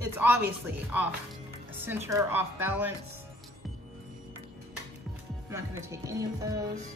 It's obviously off center, off balance. I'm not going to take any of those.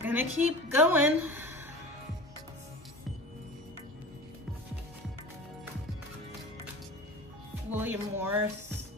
Gonna keep going. William Morris.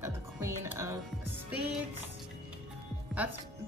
Got the Queen of Spades.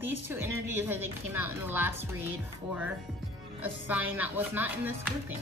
These two energies I think came out in the last read for a sign that was not in this grouping.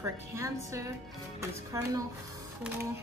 For Cancer, this Cardinal Fool.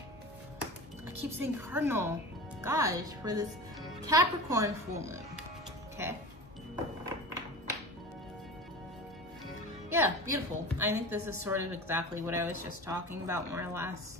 I keep saying Cardinal. Gosh, for this Capricorn full moon. Okay. Yeah, beautiful. I think this is sort of exactly what I was just talking about, more or less.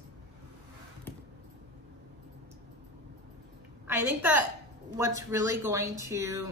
I think that what's really going to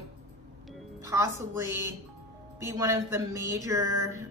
possibly be one of the major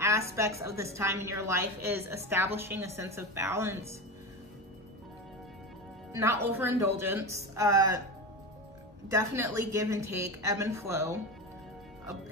aspects of this time in your life is establishing a sense of balance, not overindulgence, definitely give and take, ebb and flow,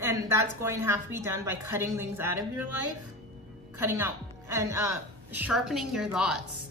and that's going to have to be done by cutting things out of your life, cutting out and sharpening your thoughts,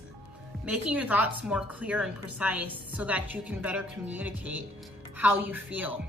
making your thoughts more clear and precise so that you can better communicate how you feel.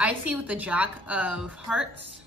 I see with the Jack of Hearts,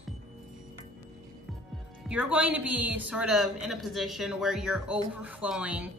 you're going to be sort of in a position where you're overflowing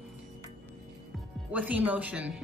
with emotion,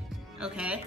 okay?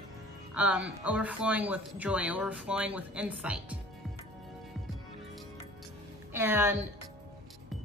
Overflowing with joy, overflowing with insight. And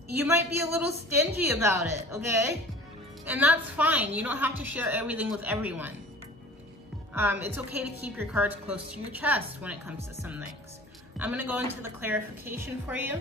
you might be a little stingy about it, okay? And that's fine. You don't have to share everything with everyone. It's okay to keep your cards close to your chest when it comes to some things. I'm gonna go into the clarification for you.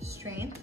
Strength.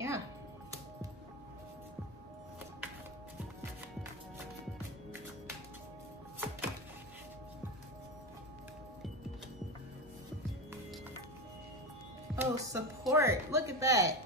Yeah. Oh, support. Look at that.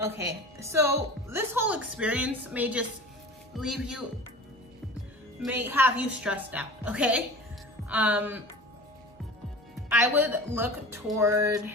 Okay, so this whole experience may just leave you, may have you stressed out, okay? I would look toward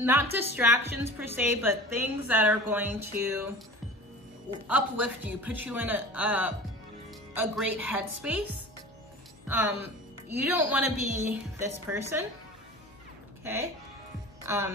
not distractions per se, but things that are going to uplift you, put you in a great headspace. You don't want to be this person, okay?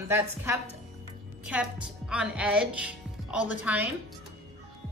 That's kept on edge all the time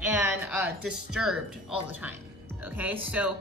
and disturbed all the time, okay? So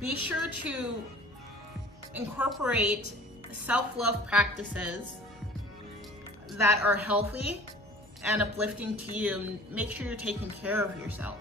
be sure to incorporate self-love practices that are healthy and uplifting to you. Make sure you're taking care of yourself.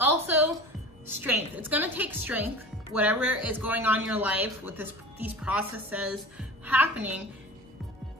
Also, strength. It's gonna take strength, whatever is going on in your life with these processes happening.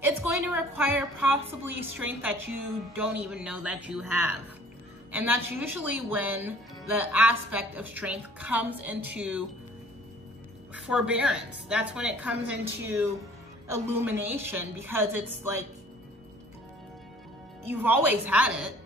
It's going to require possibly strength that you don't even know that you have. And that's usually when the aspect of strength comes into forbearance. That's when it comes into illumination, because it's like you've always had it.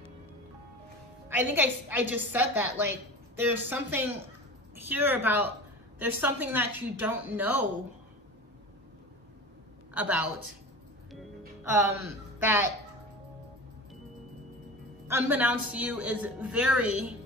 I think I just said that, like, there's something here about, there's something that you don't know about, that unbeknownst to you is very,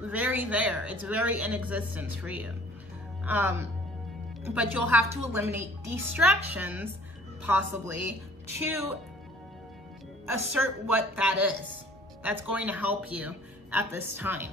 very there. It's very in existence for you. But you'll have to eliminate distractions, possibly, to assert what that is. That's going to help you at this time,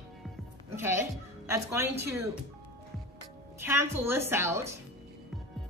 okay? That's going to cancel this out,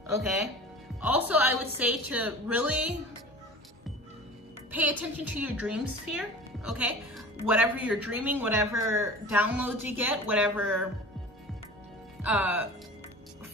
okay? Also, I would say to really pay attention to your dream sphere, okay? Whatever you're dreaming, whatever downloads you get, whatever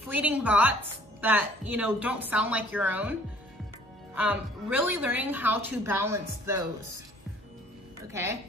fleeting thoughts that, you know, don't sound like your own, really learning how to balance those, okay?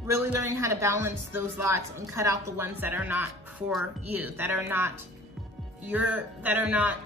Really learning how to balance those thoughts and cut out the ones that are not for you, that are not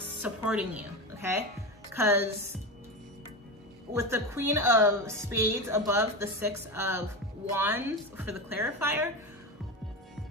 supporting you, okay? Because with the Queen of Spades above the Six of Wands for the clarifier,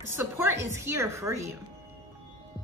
support is here for you.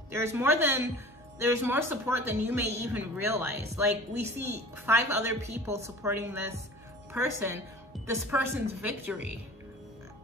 There's more support than you may even realize. Like, we see 5 other people supporting this person's victory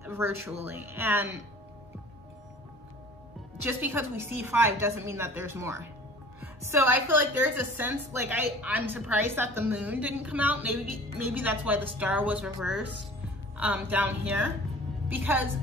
virtually. And just because we see 5 doesn't mean that there's more. So I feel like there's a sense, like, I'm surprised that the moon didn't come out. Maybe that's why the star was reversed down here, because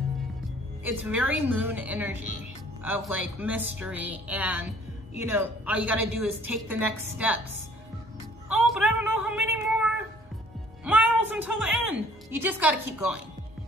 it's very moon energy of like mystery, and you know, all you gotta do is take the next steps. Oh, but I don't know how many more miles until the end. You just gotta keep going,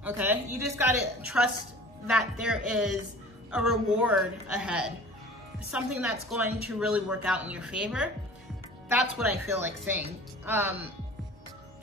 okay? You just gotta trust that there is a reward ahead, something that's going to really work out in your favor. That's what I feel like saying.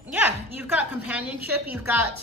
Yeah, you've got companionship, you've got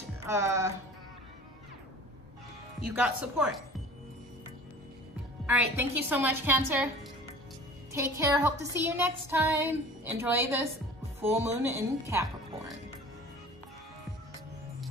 support. All right, thank you so much, Cancer. Take care, hope to see you next time. Enjoy this full moon in Capricorn.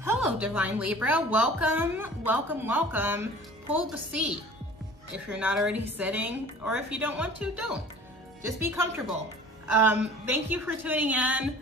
Hello, Divine Libra, welcome, welcome, welcome. Pull the seat if you're not already sitting, or if you don't want to, don't. Just be comfortable. Thank you for tuning in.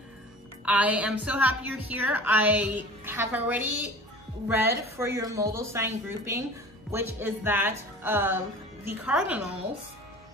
I am so happy you're here. I have already read for your modal sign grouping, which is that of the cardinals.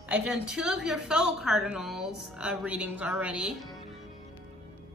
I've done 2 of your fellow cardinals readings already.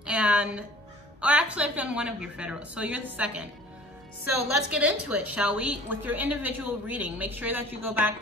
And, oh, actually I've done 1 of your federal, so you're the second. So let's get into it, shall we? With your individual reading, make sure that you go back,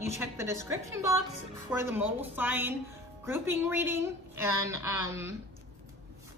you check the description box for the modal sign grouping reading, and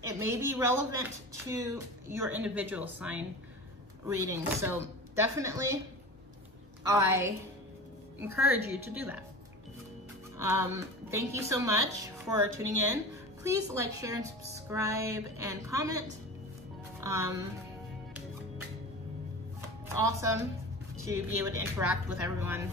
it may be relevant to your individual sign reading. So definitely, I encourage you to do that. Thank you so much for tuning in. Please like, share, and subscribe, and comment. It's awesome to be able to interact with everyone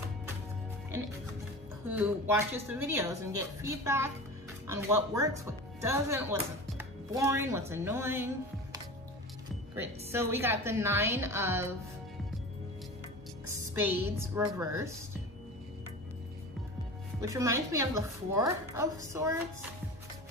and who watches the videos and get feedback on what works, what doesn't, what's boring, what's annoying. Great, so we got the 9 of Spades reversed, which reminds me of the 4 of Swords,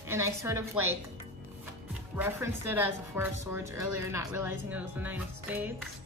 and I sort of like referenced it as a 4 of Swords earlier, not realizing it was the 9 of Spades.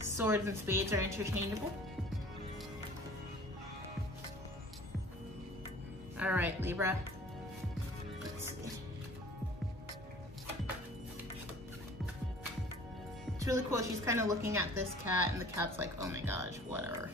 Swords and spades are interchangeable. All right, Libra. Let's see. It's really cool. She's kind of looking at this cat, and the cat's like, oh my gosh, whatever.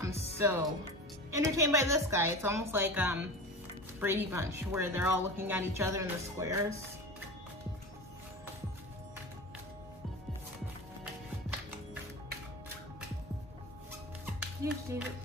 I'm so entertained by this guy. It's almost like Brady Bunch, where they're all looking at each other in the squares.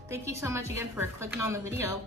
Thank you so much again for clicking on the video.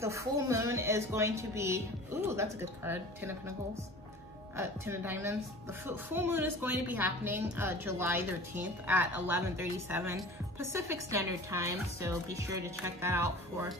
The full moon is going to be, ooh, that's a good card, 10 of Pentacles, 10 of Diamonds. The full moon is going to be happening July 13th at 11:37 Pacific Standard Time, so be sure to check that out for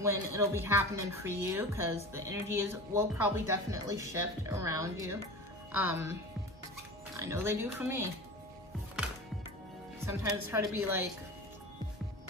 when it'll be happening for you, because the energies will probably definitely shift around you. I know they do for me. Sometimes it's hard to be like,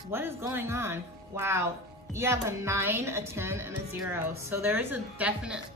what is going on? Wow, you have a 9, a 10, and a 0. So there is a definite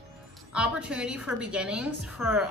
opportunity for beginnings, for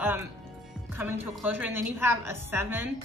coming to a closure. And then you have a 7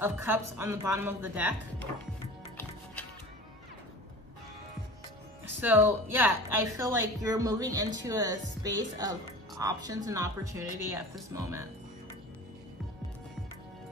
of Cups on the bottom of the deck. So yeah, I feel like you're moving into a space of options and opportunity at this moment.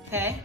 Okay?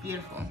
Beautiful.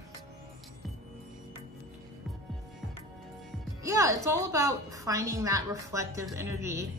Yeah, it's all about finding that reflective energy,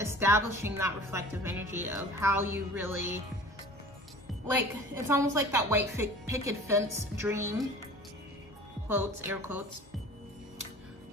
establishing that reflective energy of how you really, like, it's almost like that white picket fence dream, quotes, air quotes.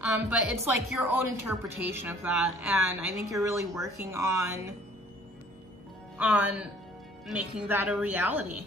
But it's like your own interpretation of that, and I think you're really working on making that a reality.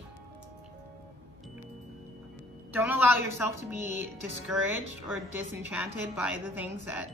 Don't allow yourself to be discouraged or disenchanted by the things that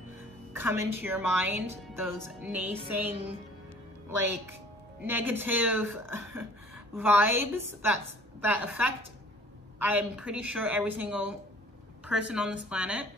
come into your mind, those naysaying, like, negative vibes that affect, I'm pretty sure, every single person on this planet.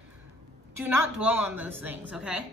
Do not dwell on those things, okay?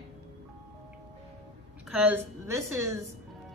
Because this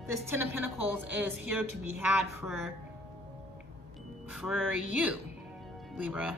10 of Pentacles is here to be had for you, Libra.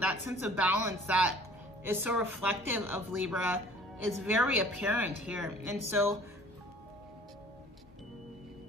That sense of balance that is so reflective of Libra is very apparent here. And so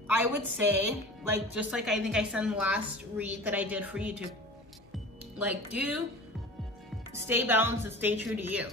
I would say, like, just like I think I said in the last read that I did for YouTube, like, stay balanced and stay true to you.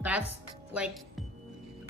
That's like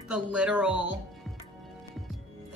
the literal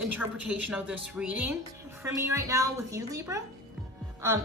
interpretation of this reading for me right now with you, Libra.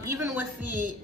Even with the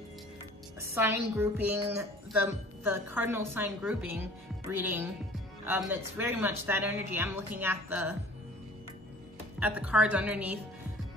sign grouping, the cardinal sign grouping reading, that's very much that energy. I'm looking at the cards underneath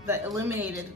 the illuminated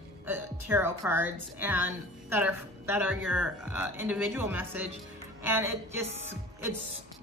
tarot cards, and that are your individual message, and it's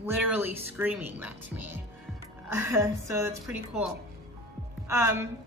literally screaming that to me. So that's pretty cool. Bad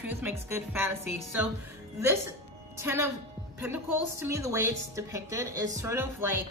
truth makes good fantasy. So this 10 of Pentacles, to me, the way it's depicted is sort of like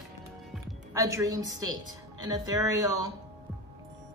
a dream state, an ethereal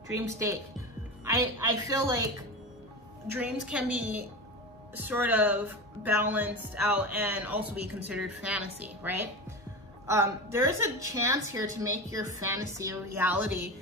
dream state. I feel like dreams can be sort of balanced out and also be considered fantasy, right? There's a chance here to make your fantasy a reality.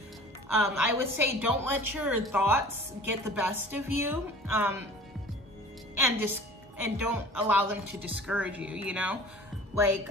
I would say don't let your thoughts get the best of you, and don't allow them to discourage you, you know? Like,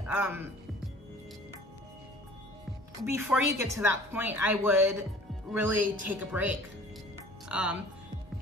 before you get to that point, I would really take a break.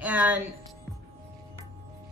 And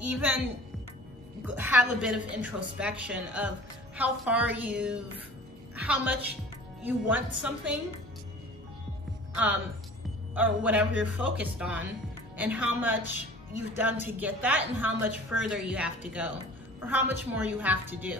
even have a bit of introspection of how much you want something, or whatever you're focused on, and how much you've done to get that, and how much further you have to go, or how much more you have to do,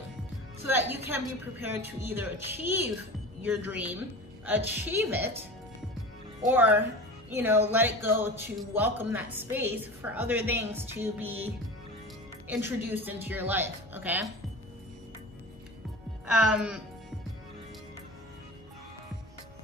so that you can be prepared to either achieve your dream, achieve it, or, you know, let it go, to welcome that space for other things to be introduced into your life, okay?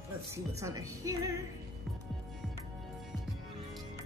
Let's see what's under here.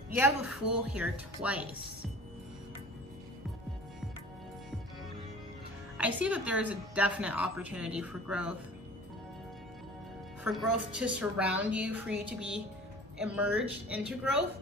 you have a Fool here twice. I see that there is a definite opportunity for growth. For growth to surround you, for you to be emerged into growth.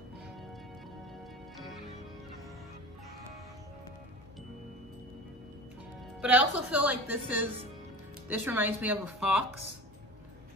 But I also feel like this reminds me of a fox.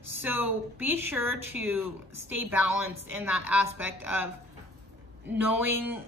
So be sure to stay balanced in that aspect of knowing,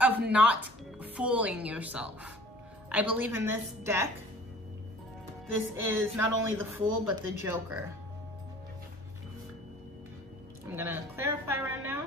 of not fooling yourself. I believe in this deck, this is not only the Fool, but the Joker. I'm gonna clarify right now.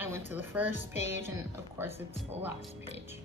I went to the first page, and of course it's the last page.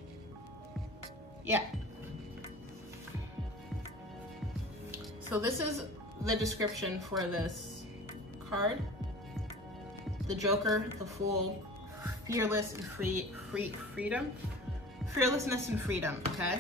Yeah. So this is the description for this card. The Joker, the Fool, fearless and freedom. Fearlessness and freedom, okay?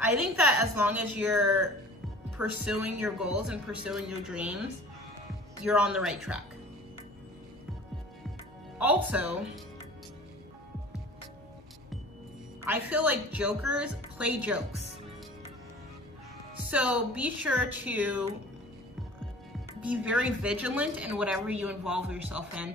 I think that as long as you're pursuing your goals and pursuing your dreams, you're on the right track. Also, I feel like jokers play jokes. So be sure to be very vigilant in whatever you involve yourself in,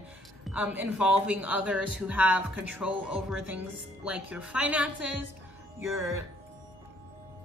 involving others who have control over things like your finances, your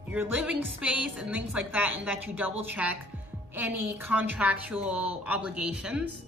living space, and things like that, and that you double check any contractual obligations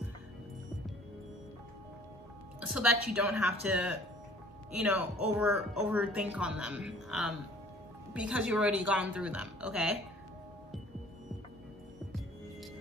so that you don't have to, you know, overthink on them, because you've already gone through them, okay?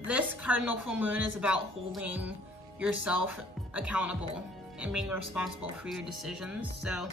This cardinal full moon is about holding yourself accountable and being responsible for your decisions. So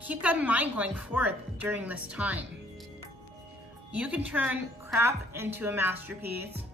keep that in mind going forth during this time. You can turn crap into a masterpiece,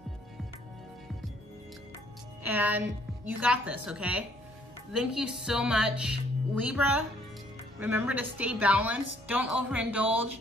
and you got this, okay? Thank you so much, Libra. Remember to stay balanced. Don't overindulge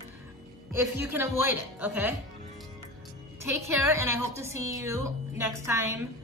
if you can avoid it, okay? Take care, and I hope to see you next time.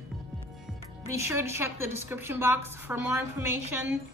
Be sure to check the description box for more information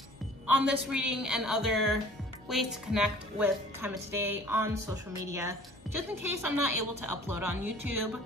on this reading and other ways to connect with Time of Today on social media, just in case I'm not able to upload on YouTube.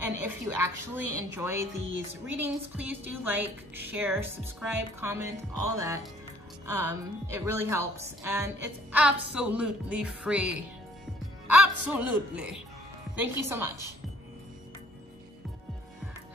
And if you actually enjoy these readings, please do like, share, subscribe, comment, all that. It really helps, and it's absolutely free. Absolutely. Thank you so much.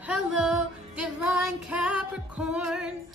Hello, Divine Capricorn.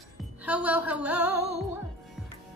Hello, hello.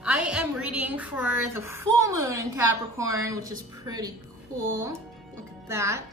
I am reading for the full moon in Capricorn, which is pretty cool. Look at that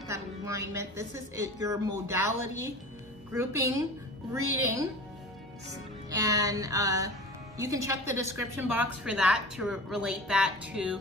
alignment. This is your modality grouping reading. And you can check the description box for that to relate that to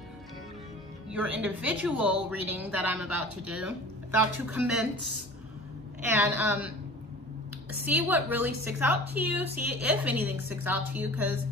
your individual reading that I'm about to commence. And see what really sticks out to you. See if anything sticks out to you, because,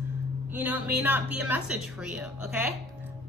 you know, it may not be a message for you, okay?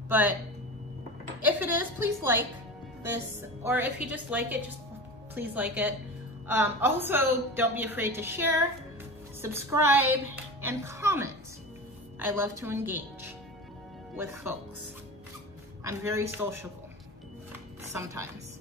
But if it is, please like this, or if you just like it, just please like it. Also, don't be afraid to share, subscribe, and comment. I love to engage with folks. I'm very sociable sometimes.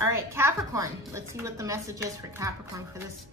All right, Capricorn, let's see what the message is for Capricorn for this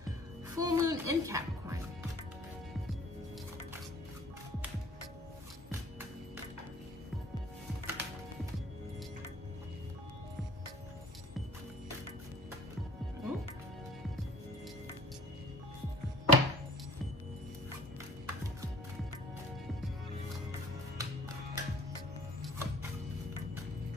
full moon in Capricorn.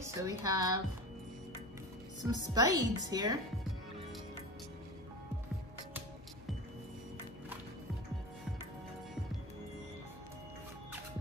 So we have some spades here.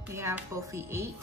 We have both the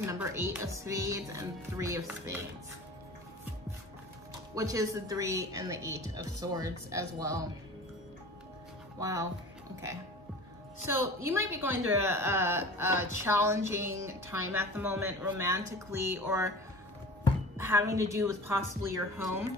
number 8 of spades and 3 of spades. which is the 3 and the 8 of Swords as well. Wow, okay. So you might be going through a challenging time at the moment romantically, or having to do with possibly your home.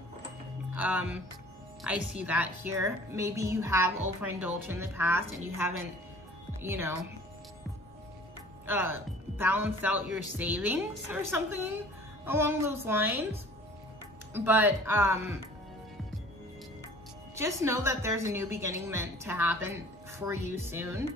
I see that here. Maybe you have overindulged in the past and you haven't, you know, balanced out your savings or something along those lines. But just know that there's a new beginning meant to happen for you soon.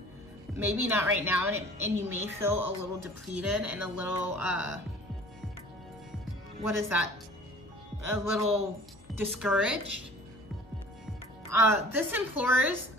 Maybe not right now, and you may feel a little depleted and a little, what is that? A little discouraged. This implores,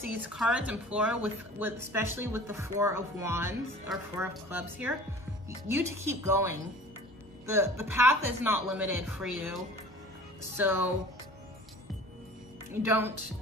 these cards implore with especially with the 4 of Wands or 4 of Clubs here, you to keep going. The path is not limited for you, so don't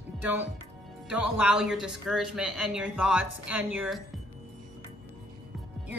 allow your discouragement and your thoughts and your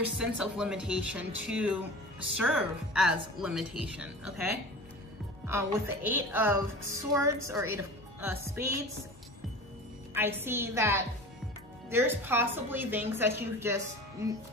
sense of limitation to serve as limitation, okay? With the 8 of Swords or 8 of Spades, I see that there's possibly things that you've just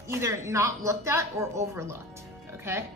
either not looked at or overlooked, okay?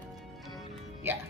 Yeah.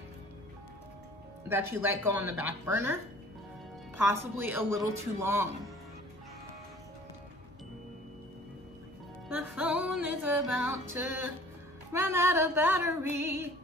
That you let go on the back burner, possibly a little too long. The phone is about to run out of battery.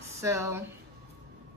So,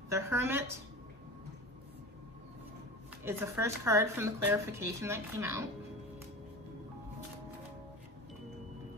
the Hermit is the first card from the clarification that came out.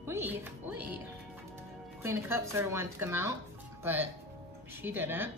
Wait. Queen of Cups sort of wanted to come out, but she didn't,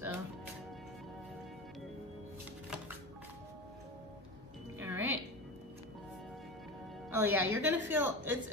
so. All right. Oh yeah, you're gonna feel, it's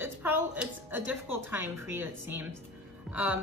a difficult time for you, it seems.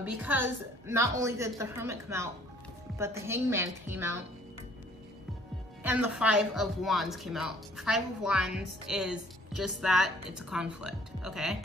Because not only did the Hermit come out, but the Hangman came out, and the 5 of Wands came out. 5 of Wands is just that, it's a conflict, okay?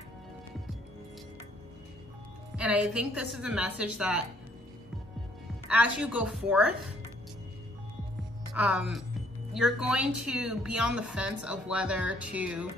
And I think this is a message that as you go forth, you're going to be on the fence of whether to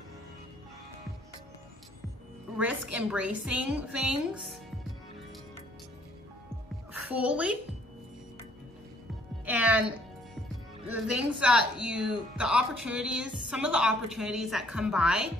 risk embracing things fully, and the things that some of the opportunities that come by,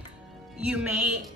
you may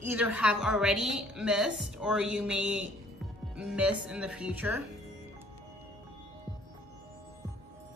either have already missed or you may miss in the future,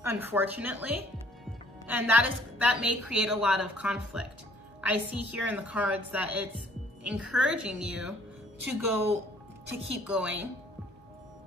unfortunately. And that may create a lot of conflict. I see here in the cards that it's encouraging you to keep going,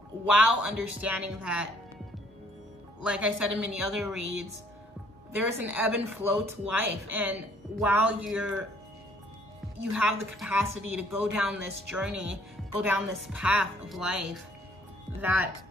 while understanding that, like I said in many other reads, there's an ebb and flow to life. And while you have the capacity to go down this journey, go down this path of life, that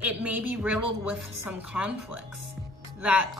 it may be riddled with some conflicts that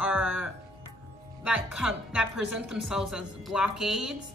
present themselves as blockades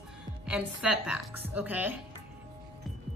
and setbacks, okay?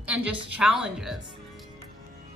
And just challenges.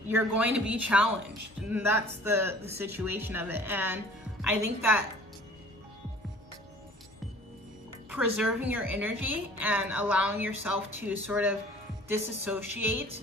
You're going to be challenged, and that's the situation of it. And I think that preserving your energy and allowing yourself to sort of disassociate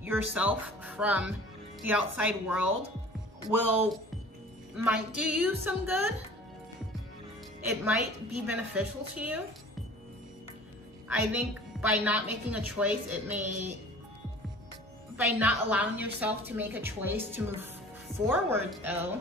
yourself from the outside world might do you some good. It might be beneficial to you. I think by not making a choice, by not allowing yourself to make a choice to move forward though,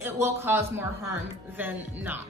it will cause more harm than not.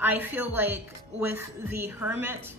I feel like with the Hermit,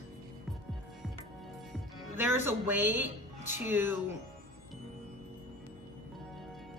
there's a way to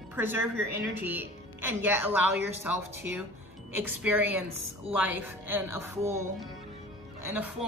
preserve your energy and yet allow yourself to experience life in a full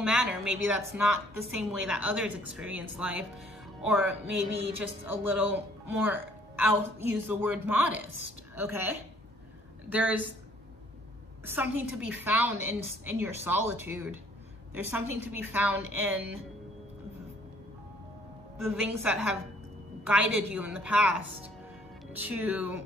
manner. Maybe that's not the same way that others experience life, or maybe just a little more, I'll use the word modest, okay? There's something to be found in your solitude. There's something to be found in the things that have guided you in the past to,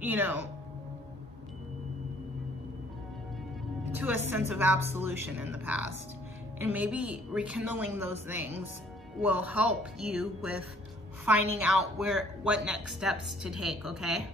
you know, to a sense of absolution in the past. And maybe rekindling those things will help you with finding out what next steps to take, okay?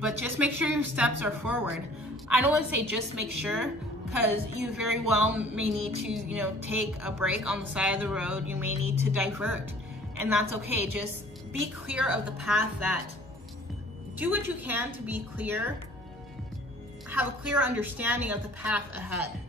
But just make sure your steps are forward. I don't want to say just make sure, because you very well may need to, you know, take a break on the side of the road. You may need to divert, and that's okay. Just be clear of the path that, do what you can to be clear, have a clear understanding of the path ahead.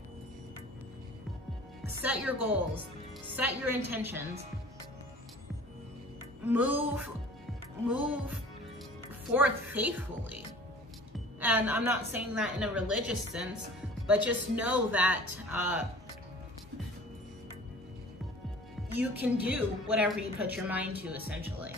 Set your goals, set your intentions, move forth faithfully. And I'm not saying that in a religious sense, but just know that you can do whatever you put your mind to, essentially.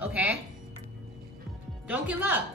Okay? Don't give up.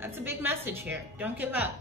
That's a big message here. Don't give up.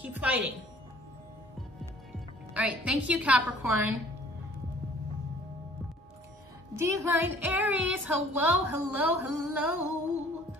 Keep fighting. All right, thank you, Capricorn. Divine Aries, hello, hello, hello.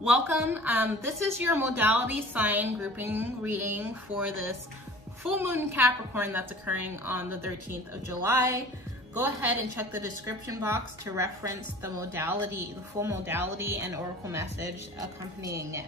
Welcome. This is your modality sign grouping reading for this full moon Capricorn that's occurring on the 13th of July. Go ahead and check the description box to reference the modality, the full modality and oracle message accompanying it.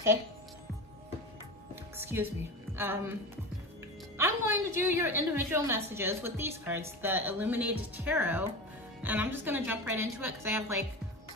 Okay? Excuse me. I'm going to do your individual messages with these cards, the Illuminated Tarot, and I'm just going to jump right into it because I have like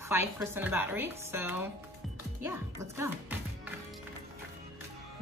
5% of battery. So yeah, let's go.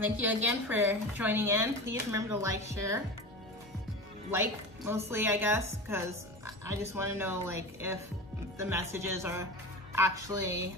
Thank you again for joining in. Please remember to like, share. Like mostly, I guess, because I just want to know like if the messages are actually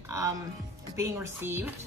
being received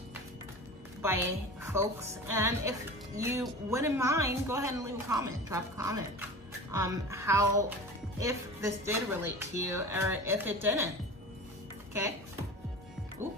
by folks. And if you wouldn't mind, go ahead and leave a comment, drop a comment. How, if this did relate to you or if it didn't, okay? Ooh.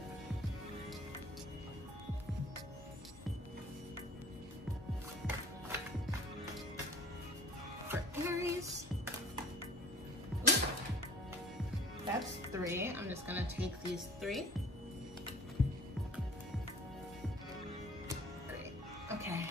For Aries, ooh. That's 3. I'm just gonna take these 3. Great, okay.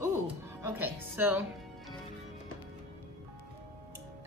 Ooh, okay, so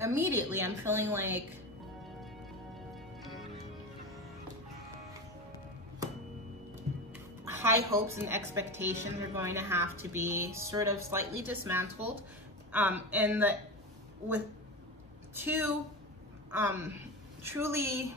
immediately I'm feeling like high hopes and expectations are going to have to be sort of slightly dismantled, and that with to truly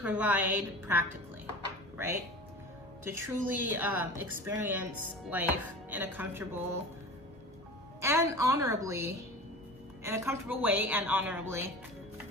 provide practically, right? To truly experience life in a comfortable and honorably, in a comfortable way and honorably,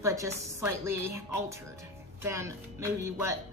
but just slightly altered than maybe what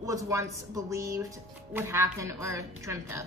was once believed would happen or dreamt of.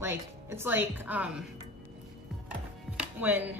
Like, it's like when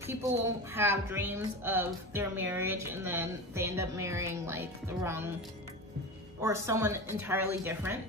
people have dreams of their marriage and then they end up marrying like the wrong or someone entirely different.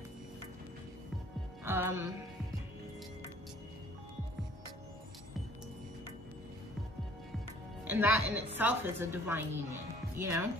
And that in itself is a divine union, you know,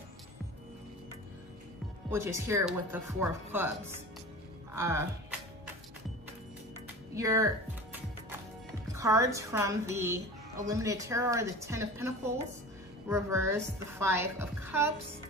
which is here with the 4 of Clubs. Your cards from the Illuminated Tarot are the 10 of Pentacles, reverse, the 5 of Cups,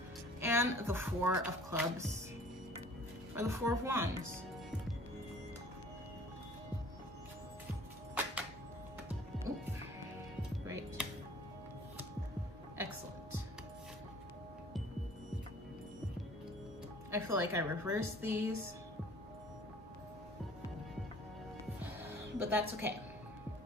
and the 4 of Clubs, or the 4 of Wands. Ooh, great. Excellent. I feel like I reversed these, but that's okay.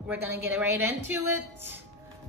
We're gonna get right into it.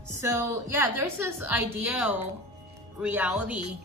So yeah, there's this ideal reality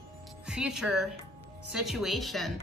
future situation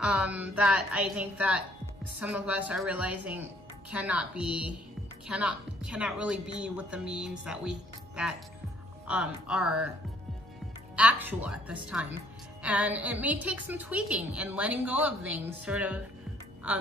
that I think that some of us are realizing cannot really be with the means that are actual at this time. And it may take some tweaking and letting go of things, sort of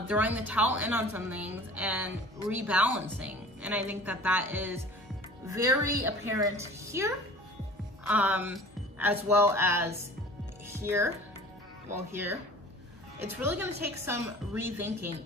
throwing the towel in on some things and rebalancing. And I think that that is very apparent here, as well as here. Well, here. It's really going to take some rethinking.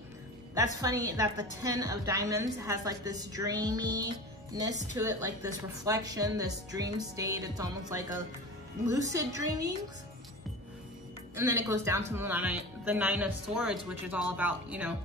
That's funny that the 10 of diamonds has like this dreaminess to it, like this reflection, this dream state. It's almost like a lucid dreamings. And then it goes down to the 9 of swords, which is all about, you know,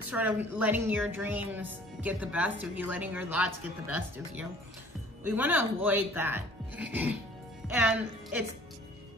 sort of letting your dreams get the best of you, letting your thoughts get the best of you. We want to avoid that. And it's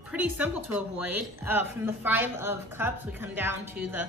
pretty simple to avoid. From the 5 of cups, we come down to the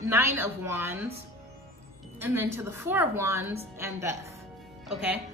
9 of wands, and then to the 4 of wands and death. Okay,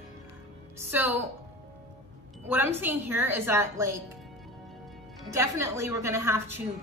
so what I'm seeing here is that, like, definitely we're gonna have to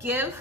give.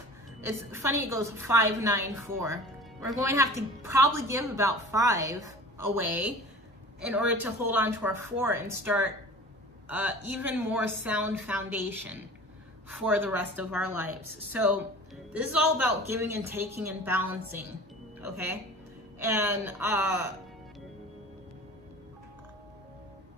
It's funny, it goes 5, 9, 4. We're going to have to probably give about 5 away in order to hold on to our 4 and start even more sound foundation for the rest of our lives. So this is all about giving and taking and balancing, okay? And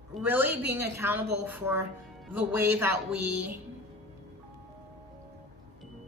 really being accountable for the way that we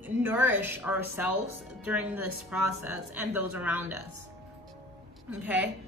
nourish ourselves during this process and those around us, okay?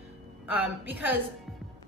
Because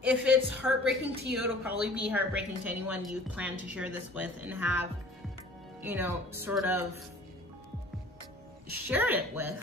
if it's heartbreaking to you, it'll probably be heartbreaking to anyone you plan to share this with and have, you know, sort of shared it with.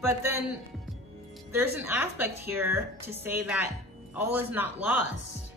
But then there's an aspect here to say that all is not lost.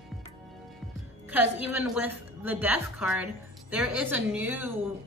Because even with the Death card, there is a new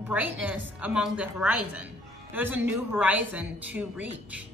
brightness among the horizon. There's a new horizon to reach,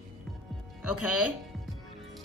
okay?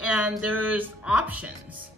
And there's options.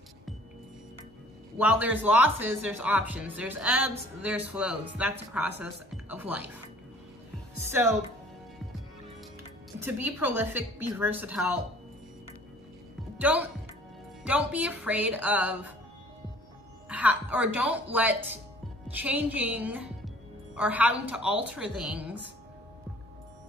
While there's losses, there's options. There's ebbs, there's flows. That's a process of life. So to be prolific, be versatile. Don't be afraid of or don't let changing or having to alter things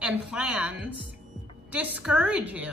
and plans discourage you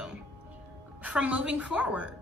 from moving forward.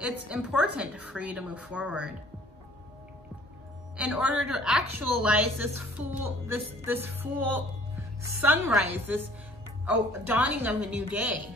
It's important for you to move forward in order to actualize this full sunrise, this dawning of a new day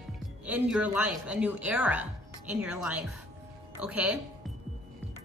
in your life, a new era in your life, okay?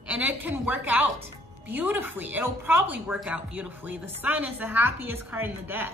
And it can work out beautifully. It'll probably work out beautifully. The Sun is the happiest card in the deck.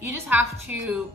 You just have to,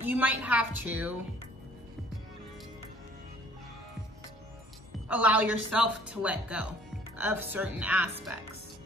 you might have to allow yourself to let go of certain aspects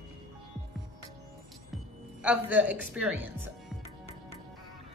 of the experience.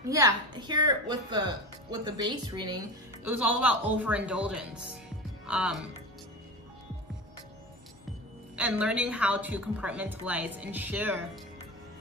Yeah, here with the base reading, it was all about overindulgence. And learning how to compartmentalize and share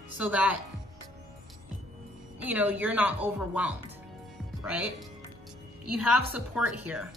so that, you know, you're not overwhelmed, right? You have support here.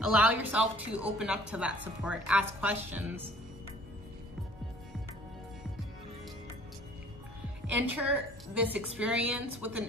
Allow yourself to open up to that support, ask questions. Enter this experience with a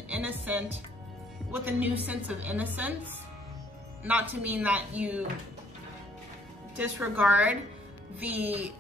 new sense of innocence. Not to mean that you disregard the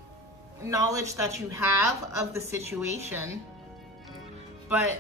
knowledge that you have of the situation, but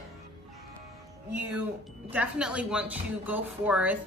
you definitely want to go forth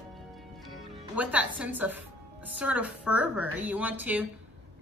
with that sense of sort of fervor. You want to,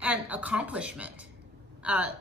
and accomplishment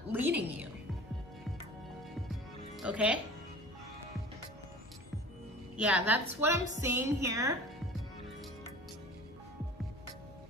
leading you, okay? Yeah, that's what I'm seeing here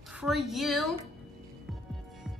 for you,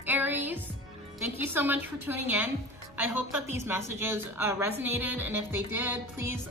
Aries. Thank you so much for tuning in. I hope that these messages resonated, and if they did, please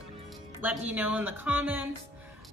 let me know in the comments,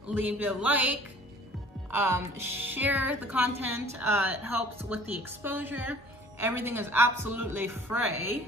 leave a like, share the content. It helps with the exposure. Everything is absolutely free,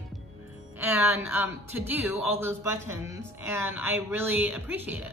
and to do all those buttons, and I really appreciate it.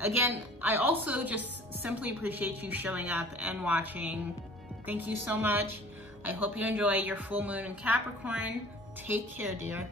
Again, I also just simply appreciate you showing up and watching. Thank you so much. I hope you enjoy your full moon in Capricorn. Take care, dear.